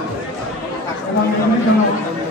এবং এগুলির জন্য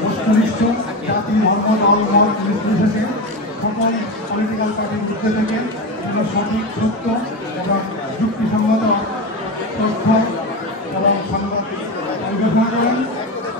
বস্তুনিষ্ঠ জাতি, ধর্ম, দল, মত নির্বিশেষে সকল পলিটিক্যাল পার্টির মধ্যে থেকে যেন সঠিক, সত্য এবং যুক্তিসঙ্গত তথ্য এবং সংবাদ পরিবেশনা করেন,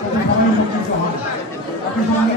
যাতে সবাই উপকৃত হন। একই সঙ্গে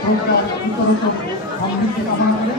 প্রজ্ঞার উত্তরোত্তর সমৃদ্ধি কামনা করে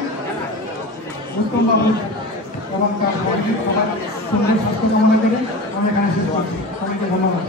উত্তম বাবু এবং তার শারীরিক সবার সুন্দর স্বাস্থ্য কামনা করে আমি এখানে শেষ করছি। সবাইকে ধন্যবাদ।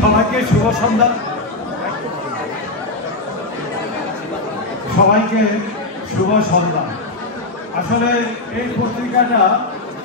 সবাইকে শুভ সন্ধ্যা। সবাইকে শুভ সন্ধ্যা। আসলে এই পত্রিকাটা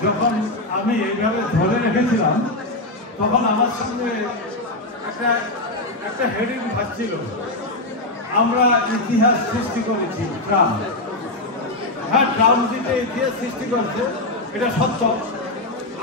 যখন আমি এইভাবে ধরে রেখেছিলাম তখন আমার সঙ্গে একটা হেডিং ভাবছিল, আমরা ইতিহাস সৃষ্টি করেছি ট্রাম। হ্যাঁ, ট্রাম যেটা ইতিহাস সৃষ্টি করেছে এটা সত্য।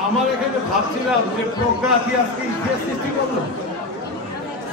আমার এখানে ভাবছিলাম যে প্রজ্ঞা কি আজকে ইতিহাস সৃষ্টি করলো,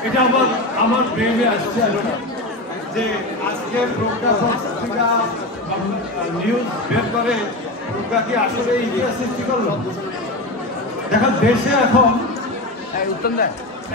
এটা আমার ব্রেনে আসছে আর যে আজকে প্রজ্ঞা পত্রিকা নিউজ বের করে প্রজ্ঞা কি আসলে ইতিহাস সৃষ্টি করলো। দেখো দেশে এখন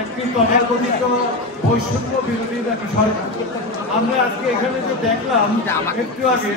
একটি তথাকথিত বৈষম্য বিরোধী একটি সরকার। আমরা আজকে এখানে যে দেখলাম একটু আগে,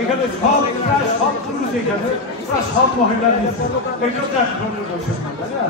এখানে প্রায় সব পুরুষ, এখানে প্রায় সব মহিলা নিচ্ছে, এটা তো এক ধরনের বৈষম্য, তাই না?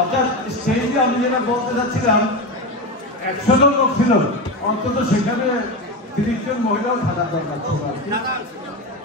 অর্থাৎ সেই যে আমি যেটা বলতে চাচ্ছিলাম 100 জন লোক ছিল, অন্তত সেখানে 30 জন মহিলাও থাকার দরকার ছিল।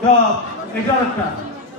তো এটা একটা,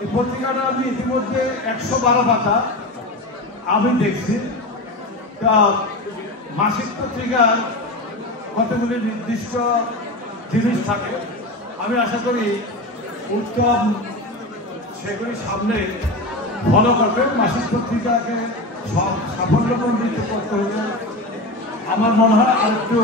এই পত্রিকাটা আমি ইতিমধ্যে 112 পাতা আমি দেখছি। তা মাসিক পত্রিকার কতগুলি নির্দিষ্ট জিনিস থাকে, আমি আশা করি উত্তম সেগুলি সামনে ফলো করবে। মাসিক পত্রিকাকে সাফল্যমণ্ডিত করতে হলে আমার মনে হয় আর একটু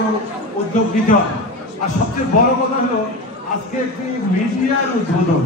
উদ্যোগ নিতে হবে। আর সবচেয়ে বড় কথা হলো আজকে একটি মিডিয়ার উদ্বোধন।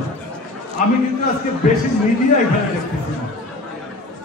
আমি কিন্তু আজকে বেশি মিডিয়া এখানে দেখতেছি না,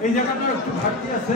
এই জায়গাটা একটু ঘাটতি আছে।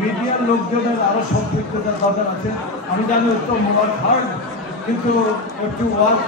মিডিয়ার লোকজনের আরো সম্পৃক্ততার দরকার আছে। আমি জানি উত্তম ওয়ার্ক হার্ড, কিন্তু একটু work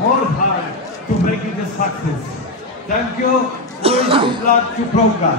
more hard to make it a success. Thank you. Good luck to Pragya.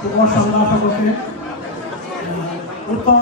শুভ সন্ধ্যা সকলকে। উত্তম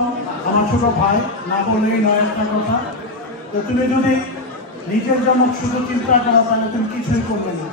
আমার ছোট ভাই, না বললেই নয় একটা কথা। তো তুমি যদি নিজের জন্য শুধু চিন্তা করো তাহলে তুমি কিছুই করবে না।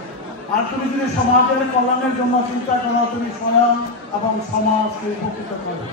আর তুমি যদি সমাজের কল্যাণের জন্য চিন্তা করো, তুমি স্বয়ং এবং সমাজকে উপকৃত করবে।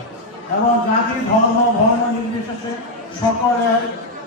এবং জাতি ধর্ম নির্বিশেষে সকলের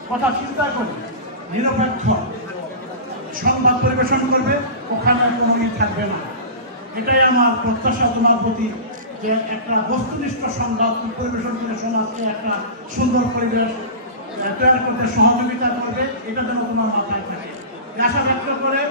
কথা চিন্তা করে নিরপেক্ষ সংবাদ পরিবেশন করবে, ওখানে কোনো থাকবে না। এটাই আমার প্রত্যাশা তোমার প্রতি, যে একটা বস্তুনিষ্ঠ সংবাদ পরিবেশন করে সমাজকে একটা সুন্দর পরিবেশ তৈরি করতে সহযোগিতা করবে, এটা যেন তোমার মাথায় থাকে। আশা ব্যক্ত করে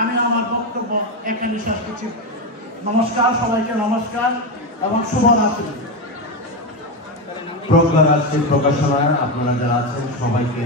আমি আমার বক্তব্য এখানে শেষ করছি। নমস্কার, সবাইকে নমস্কার এবং শুভরাত্রি। প্রজ্ঞার আজকের প্রকাশনায় আপনারা যারা আছেন সবাইকে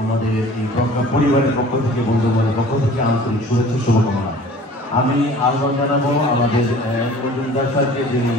আমাদের এই প্রজ্ঞা পরিবারের পক্ষ থেকে, বন্ধুবান্ধবের পক্ষ থেকে আন্তরিক শুভেচ্ছা শুভকামনা। আমি আহ্বান জানাবো আমাদের মজুমদার স্যারকে, যিনি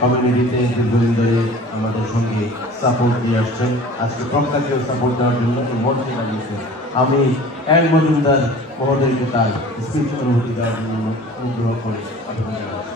কমিউনিটিতে দীর্ঘদিন ধরে আমাদের সঙ্গে সাপোর্ট দিয়ে আসছেন, আজকে প্রজ্ঞাকেও সাপোর্ট দেওয়ার জন্য মঞ্চে দাঁড়িয়েছেন। আমি মজুমদার মহোদয়কে তার স্পিচ অনুভূতি দেওয়ার জন্য অনুগ্রহ করে আবেদন জানাচ্ছি।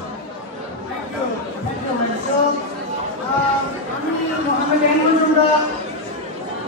আমি মোহাম্মদ মজুমদার,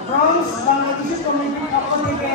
ব্রঞ্জ বাংলাদেশি কমিটির পক্ষ থেকে,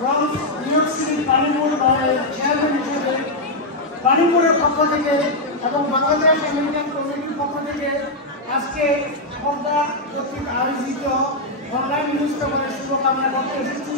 bronze new York city Panipur chairman হিসেবে পানিপুরের পক্ষ থেকে এবং বাংলাদেশ আমেরিকান কমিটির পক্ষ থেকে আজকে প্রজ্ঞা কর্তৃক আয়োজিত অনলাইন নিউজ পেপারের শুভকামনা করতে এসেছি।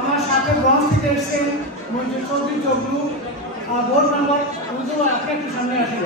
আমার সাথে ব্রঞ্জ থেকে এসেছেন মঞ্জুর চৌধুরী চৌধুরী, বোর্ড মেম্বার। আপনি একটু সামনে আসেন।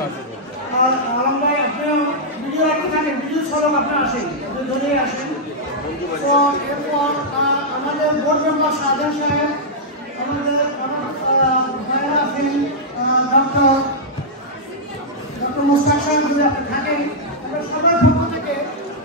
আর আলম ভাই, আপনিও ভিডিও রাখতে থাকেন, ভিডিও ছলক আপনার আসেন, আপনি ধরেই আসেন। তো এরপর আমাদের বোর্ড মেম্বার শাহজাহান সাহেব, আমাদের ভাইরা আছেন ডক্টর মুস্তাক সাহেব, যদি আপনি থাকেন। আমরা সবার পক্ষ থেকে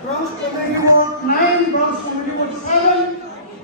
bronze community board 9, bronze community board 7,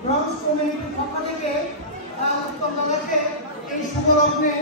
bronze কমিউনিটির পক্ষ থেকে উত্তমদাকে এই শুভলগ্নে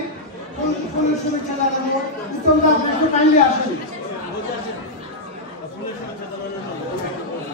ফুলের শুভেচ্ছা জানাবো। উত্তমদা, আপনি একটু কাইন্ডলি আসেন।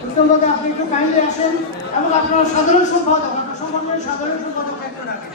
উত্তমদা, আপনি একটু কাইন্ডলি আসেন এবং আপনার সাধারণ সম্পাদক, আপনার সংগঠনের সাধারণ সম্পাদক দায়িত্ব রাখেন।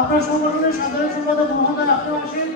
আপনার সংগঠনের সাধারণ সম্পাদক মহোদয়, আপনিও আসেন।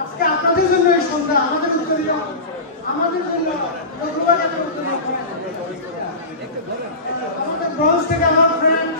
আজকে আপনাদের জন্য এই সন্ধ্যা, আমাদের উত্তরীয়, আমাদের জন্য আমাদের ব্রঞ্জ থেকে আমার ফ্রেন্ড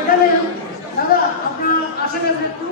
এখানে দাদা আপনার আসেন একটু।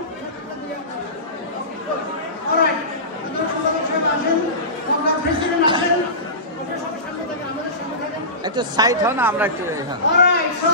একটু সাইড হও না, আমরা একটু এখানে। অলরাইট, সো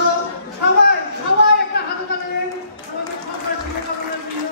সবাই একটা হাতে তালেন আমাদের সরকার শুভকামনার জন্য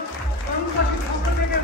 গ্রামবাসীর পক্ষ থেকে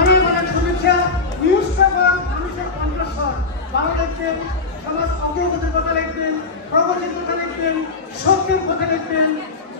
অনেক অনেক শুভেচ্ছা। নিউজ পেপার মানুষের কণ্ঠস্বর, ভালো লিখবেন, সমাজ অগ্রগতির কথা লিখবেন, প্রগতির কথা লিখবেন, সত্যের কথা লিখবেন,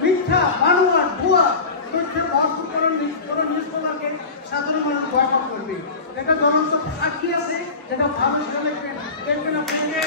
মিথ্যা বানোয়ার ভুয়া তথ্যের ভরপুরকরণ নিউজ পেপারকে সাধারণ মানুষ বয়কট করবে। এটা জনন্ত সাক্ষী আছে, যেটা ভালো সেটা লিখবেন, দেখবেন আপনাকে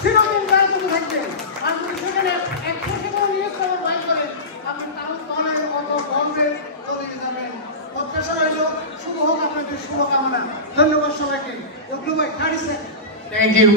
শিরোদিন কার্যত থাকবেন। আর যদি সেখানে 100 নিউজ পেপার বয় করেন, আপনি তাহলে দলের মতো গর্বে চলে যাবেন। প্রত্যাশা রইল, শুভ হোক আপনাদের শুভকামনা। ধন্যবাদ সবাইকে। ভাই 30 সেকেন্ড। Thank you.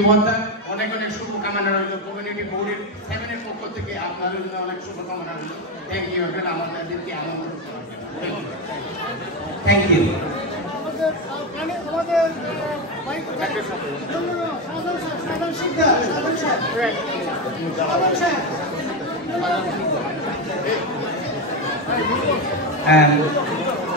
অনেক অনেক শুভকামনা রইল কমিউনিটি বোর্ডের 7 এর পক্ষ থেকে আপনাদের জন্য অনেক শুভকামনা রইল। থ্যাংক ইউ এখানে আমাদেরকে আনন্দ করার জন্য। Thank you.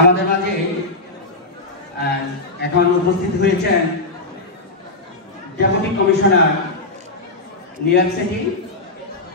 আমাদের মাঝে এখন উপস্থিত হয়েছেন deputy commissioner New York city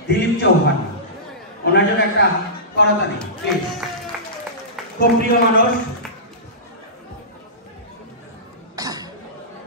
Dilip Chauhan. ওনার জন্য একটা করতালি প্লিজ। খুব প্রিয় মানুষ।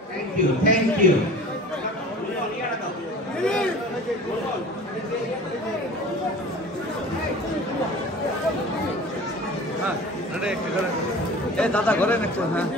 Thank you, thank you. দাদা ঘরেন একটু। হ্যাঁ,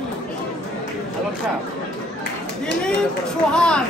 দিলীপ চৌহান।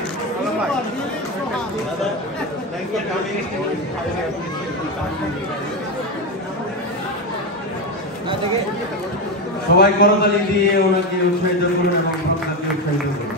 সবাই করতালি দিয়ে ওনাকে উৎসাহিত করুন এবং প্রজ্ঞাকে উৎসাহিত করুন।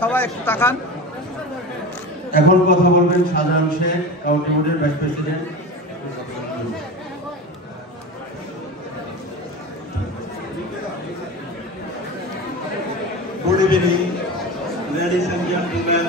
সবাই একটু তাকান। এখন কথা বলবেন শাহজাহান শেখ, কাউন্টি বোর্ডের vice president. Good evening, ladies and gentlemen.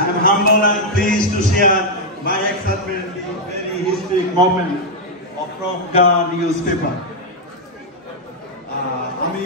I am humble and pleased to share my excitement in the very historic moment of Prokka newspaper. আমি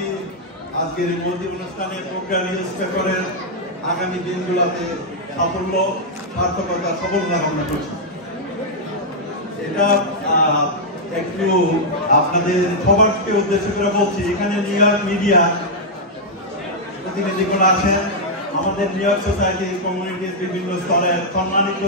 আজকের এই মহতি অনুষ্ঠানে প্রজ্ঞা নিউজ পেপারের আগামী দিনগুলোতে সাফল্য, সার্থকতা, সফলতা কামনা করছি। এটা একটু আপনাদের সবারকে উদ্দেশ্য করে বলছি, এখানে নিউ ইয়র্ক মিডিয়া প্রতিনিধিগণ আছেন, আমাদের নিউ ইয়র্ক সোসাইটি কমিউনিটির বিভিন্ন স্তরের সম্মানিত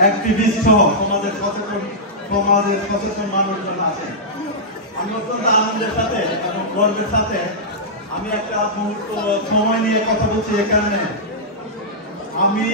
অ্যাক্টিভিস্ট সহ সমাজের সচেতন মানুষজন আছেন। আমি অত্যন্ত আনন্দের সাথে এবং গর্বের সাথে আমি একটা মুহূর্ত সময় নিয়ে কথা বলছি। এখানে আমি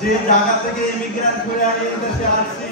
যে জায়গা থেকে ইমিগ্রেন্ট হয়ে এই দেশে আসছি,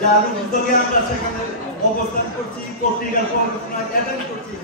যার উদ্যোগে আমরা সেখানে অবস্থান করছি, পত্রিকার পড়াশোনা অ্যাটেন্ড করছি,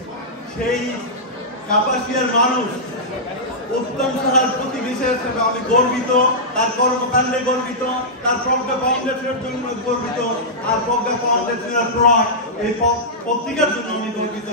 সেই কাপাসিয়ার মানুষ উত্তম সাহার প্রতি বিশেষ আমি গর্বিত, তার কর্মকাণ্ডে গর্বিত, তার প্রজ্ঞা ফাউন্ডেশনের জন্য গর্বিত, আর প্রজ্ঞা ফাউন্ডেশনের প্রয়াস এই পত্রিকার জন্য আমি গর্বিত।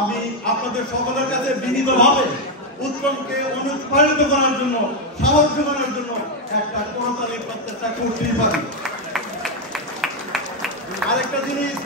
আমি আপনাদের সকলের কাছে বিনীতভাবে উত্তমকে অনুপ্রাণিত করার জন্য, সাহায্য করার জন্য একটা করতালি প্রত্যাশা করতেই পারি। আরেকটা জিনিস,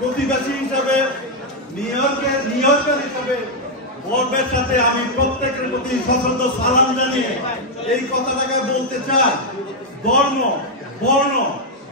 প্রতিবেশী হিসাবে নিউ ইয়র্কার হিসাবে গর্বের সাথে আমি প্রত্যেকের প্রতি সশ্রদ্ধ সালাম জানিয়ে এই কথাটাকে বলতে চাই, ধর্ম, বর্ণ,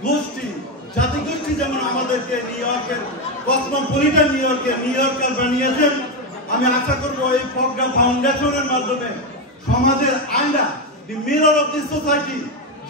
গোষ্ঠী, জাতিগোষ্ঠী যেমন আমাদেরকে নিউ ইয়র্কের কসমোপলিটান নিউ ইয়র্কার বানিয়েছেন, আমি আশা করবো এই প্রজ্ঞা ফাউন্ডেশনের মাধ্যমে সমাজের আয়না, দি মিরর অফ দি সোসাইটি,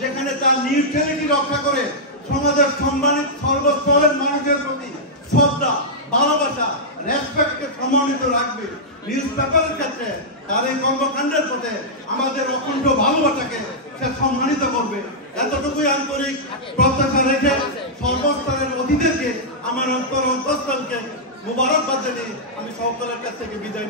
যেখানে তার নিউট্রালিটি রক্ষা করে সমাজের সম্মানিত সর্বস্তরের মানুষের প্রতি শ্রদ্ধা, ভালোবাসা, রেসপেক্টকে সম্মানিত রাখবে। নিউজ পেপারের ক্ষেত্রে তার এই কর্মকাণ্ডের পথে আমাদের অখণ্ড ভালোবাসাকে সে সম্মানিত করবে। এতটুকুই আন্তরিক প্রত্যাশা রেখে সর্বস্তরের অতিথিদেরকে আমার অন্তঃস্থলকে মুবারকবাদ জানিয়ে আমি সকলের কাছ থেকে বিদায়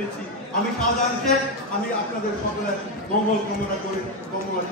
নিচ্ছি। আমি শাহজাহান শেখ, আমি আপনাদের সকলের মঙ্গল কামনা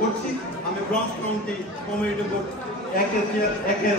করছি। আমি ব্রঞ্জ কাউন্টি কমিউনিটি বোর্ড একের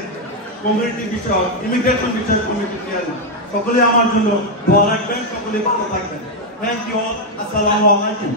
কমিউনিটি বিষয়ক ইমিগ্রেশন বিষয়ক কমিটি চেয়ারম্যান। সকলে আমার জন্য দোয়া রাখবেন, সকলে ভালো থাকবেন। Thank you all. আসসালামু আলাইকুম।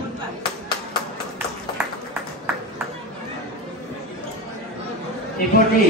এরপরে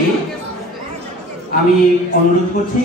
আমি অনুরোধ করছি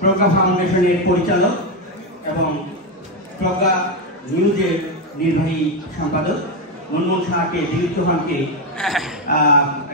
প্রজ্ঞা ফাউন্ডেশনের পরিচালক এবং প্রজ্ঞা নিউজের নির্বাহী সম্পাদক মনমোহন শাহকে দীপ্ত খানকে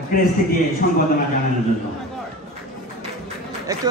ক্রেস্ট দিয়ে সম্বোধনা জানানোর জন্য একটু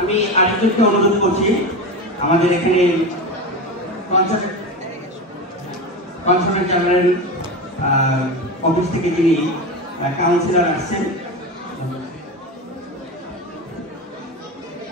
আমি আরেকজনকে অনুরোধ করছি আমাদের এখানে কনসার্ট জেনারেল অফিস থেকে যিনি কাউন্সিলর আসছেন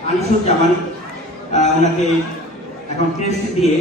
আনিসুজ্জামান ওনাকে এখন ক্রেস্ট দিয়ে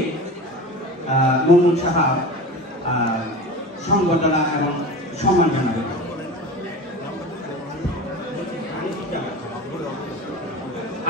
মনমোহন সাহা সংবর্ধনা এবং সম্মান জানাবে।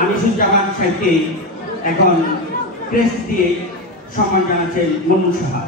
আনিসুজ্জামান সাহেবকে এখন ক্রেস্ট দিয়ে সম্মান জানাচ্ছেন মনমোহন সাহা।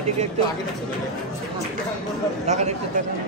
এদিকে একটু আগে লাগান একটু দেখেন।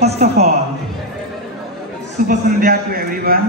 First of all, Subha Sandhya to everyone.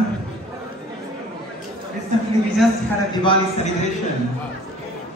Recently we just had a Diwali celebration,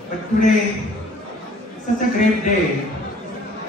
but today is such a great day.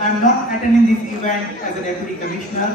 I am not attending this event as a deputy commissioner,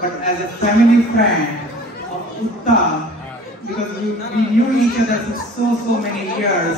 but as a family friend of Uttam, because we knew each other for so many years,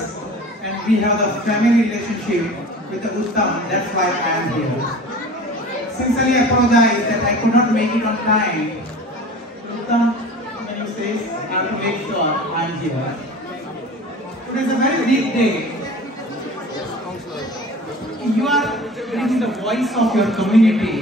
and we have a family relationship with the Uttam. That's why I am here. Sincerely apologize that I could not make it on time. Uttam, when you say, I have to make sure I am here. Today is a very big day. You are bringing the voice of your community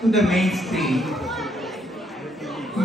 to the mainstream.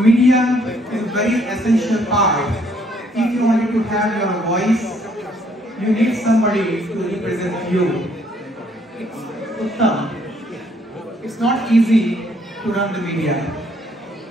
Media is a very essential part. If you wanted to have your voice, you need somebody to represent you. Uttam. It's not easy to run the media,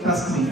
trust me.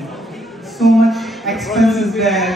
So much expense is there.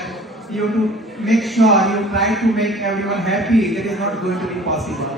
You have to make sure you try to make everyone happy. That is not going to be possible.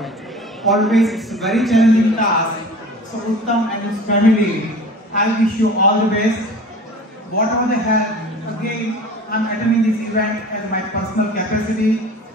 Always it's a very challenging task. So Uttam and his family, I wish you all the best. Whatever they have, again, I'm attending this event as my personal capacity,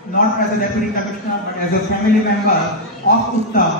not as a deputy commissioner, but as a family member of Uttam.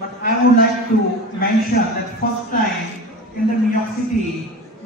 But I would like to mention that first time in the New York City,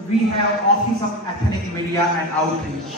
we have Office of Ethnic Media and Outreach.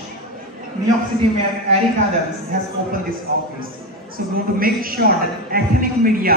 New York City Mayor Eric Adams has opened this office. So we want to make sure that ethnic media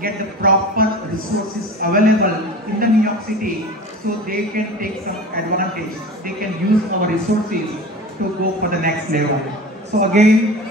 get the proper resources available in the New York City so they can take some advantage. They can use our resources to go for the next level. So again,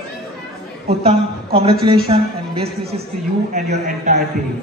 Uttam, congratulations and best wishes to you and your entire team.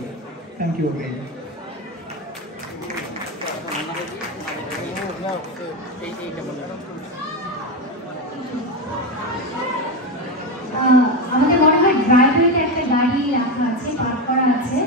Thank you again. আমাদের মনে হয় ড্রাইভওয়েতে একটা গাড়ি রাখা আছে, park করা আছে।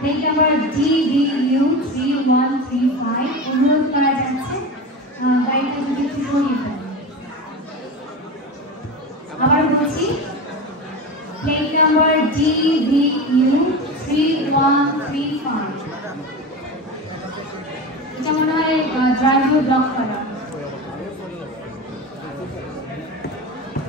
Plate number DVU 3135 অনুরোধ করা যাচ্ছে গাড়িটা যদি একটু সরিয়ে দেন। আবার বলছি, প্লেট নাম্বার DVU 3135। এটা মনে হয় ড্রাইভওয়ে ব্লক করা।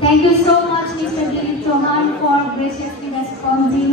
Thank you so much, Mr. Dilip Chauhan, for graciously responding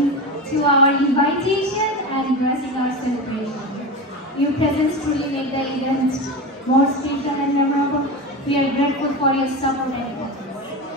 to our invitation and gracing our celebration. Your presence truly made the event more special and memorable. We are grateful for your support and efforts.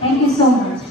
Thank you so much.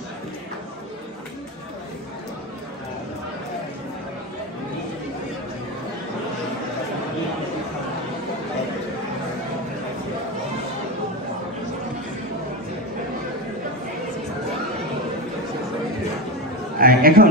এখন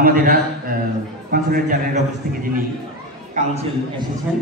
আমাদের concert general office থেকে যিনি council এসেছেন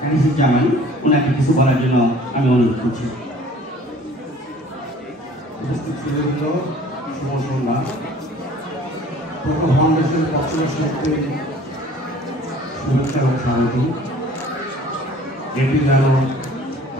হানিফুজ্জামান ওনাকে কিছু বলার জন্য আমি অনুরোধ করছি। উপস্থিত ছেলেগুলো শুভ সন্ধ্যা। প্রথম ফাউন্ডেশনের পক্ষ থেকে শুভেচ্ছা এবং স্বাগত। এটি যেন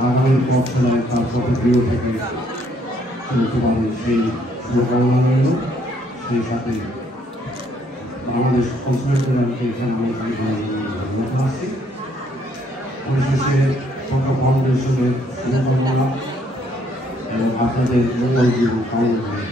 আগামীর পথ চলায় তার পথে প্রিয় থেকে চলতে পারে সেই শুভকামনা রইল। সেই সাথে বাংলাদেশ কনসুলেট জেনারেলকে এখানে আমি ধন্যবাদ আসছি। পরিশেষে প্রথম ফাউন্ডেশনের শুভকামনা এবং আপনাদের মঙ্গল জীবন কামনা করে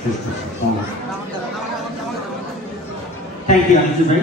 শেষ করছি। থ্যাংক ইউ আনিসু ভাই।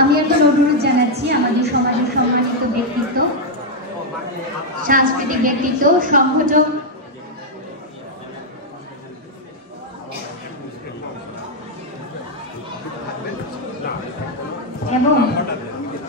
আমি এখন অনুরোধ জানাচ্ছি আমাদের সমাজের সম্মানিত ব্যক্তিত্ব, সাংস্কৃতিক ব্যক্তিত্ব, সংগঠক এবং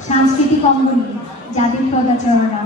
সাংস্কৃতিক অঙ্গনে যাদের পদাচারণা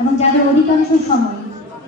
এবং যাদের অধিকাংশ সময়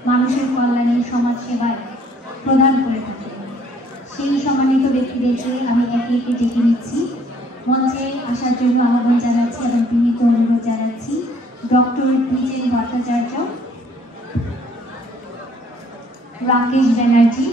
মানুষের কল্যাণে সমাজ সেবায় প্রদান করে থাকে, সেই সম্মানিত ব্যক্তিদেরকে আমি একে একে ডেকে নিচ্ছি। মঞ্চে আসার জন্য আহ্বান জানাচ্ছি এবং বিনীত অনুরোধ জানাচ্ছি doctor Dwijen Bhattacharya, Rakesh Banerjee,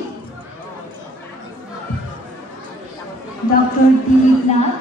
doctor Dilip Nath,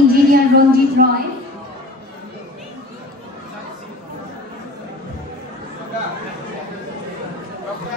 engineer Ranjit Roy,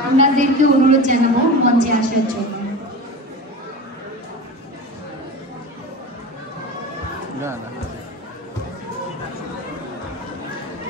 আপনাদেরকে অনুরোধ জানাবো মঞ্চে আসার জন্য।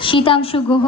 শীতাংশু গুহ,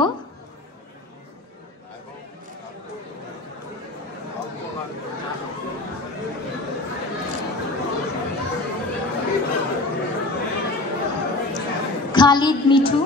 খালিদ মিঠু,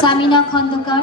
সামিনা খন্দকার,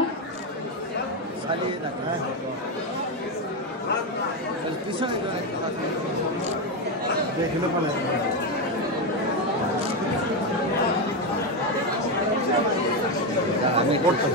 আমি করতাম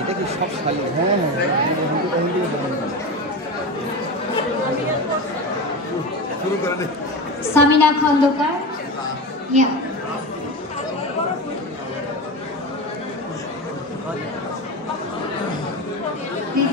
এটা কি সব শালি? হ্যাঁ শুরু করে দে। সামিনা খন্দকার,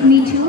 মিঠু,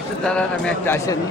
একটু দাঁড়ান, আমি একটা আসেনি।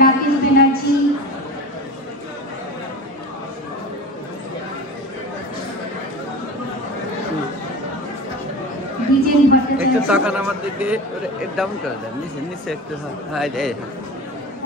রাকেশ ব্যানার্জি, দ্বিজেন ভট্টাচার্য, একটু তাকান আমার দিকে, ডাউন করে দেন, নিচে নিচে একটু।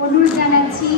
অনুরোধ জানাচ্ছি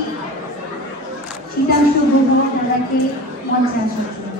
শীতাংশু গুহ দাদাকে মঞ্চে আসার জন্য।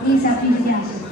প্লিজ আপনি যদি আসেন।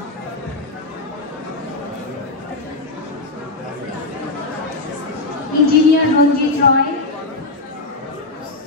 ইঞ্জিনিয়ার রঞ্জিত রয়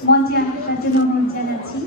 মঞ্চে আসার জন্য অনুরোধ জানাচ্ছি।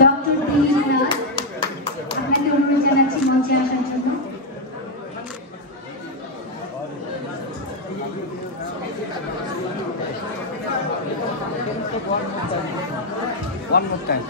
ডক্টর দিলীপ নাথ, আপনাকে অনুরোধ জানাচ্ছি মঞ্চে আসার জন্য। One more time.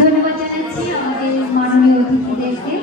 ধন্যবাদ জানাচ্ছি আমাদের মাননীয় অতিথিদেরকে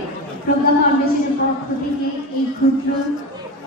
প্রজ্ঞা ফাউন্ডেশনের পক্ষ থেকে এই ক্ষুদ্র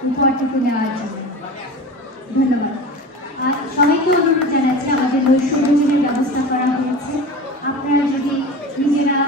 উপহারটুকু নেওয়ার জন্য ধন্যবাদ। আর সবাইকে অনুরোধ জানাচ্ছি আমাদের নৈশভোজনের ব্যবস্থা করা হয়েছে, আপনারা যদি নিজেরা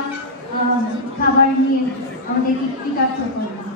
খাবার নিয়ে আমাদেরকে কৃতার্থ করবেন।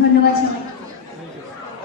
ধন্যবাদ সবাই।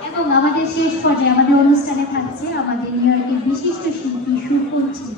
এবং আমাদের শেষ পর্যায়ে আমাদের অনুষ্ঠানে থাকছে আমাদের নিউ ইয়র্কের বিশিষ্ট শিল্পী সুরকঞ্চি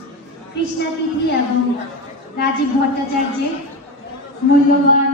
কৃষ্ণা তিথি এবং রাজীব ভট্টাচার্যের মূল্যবান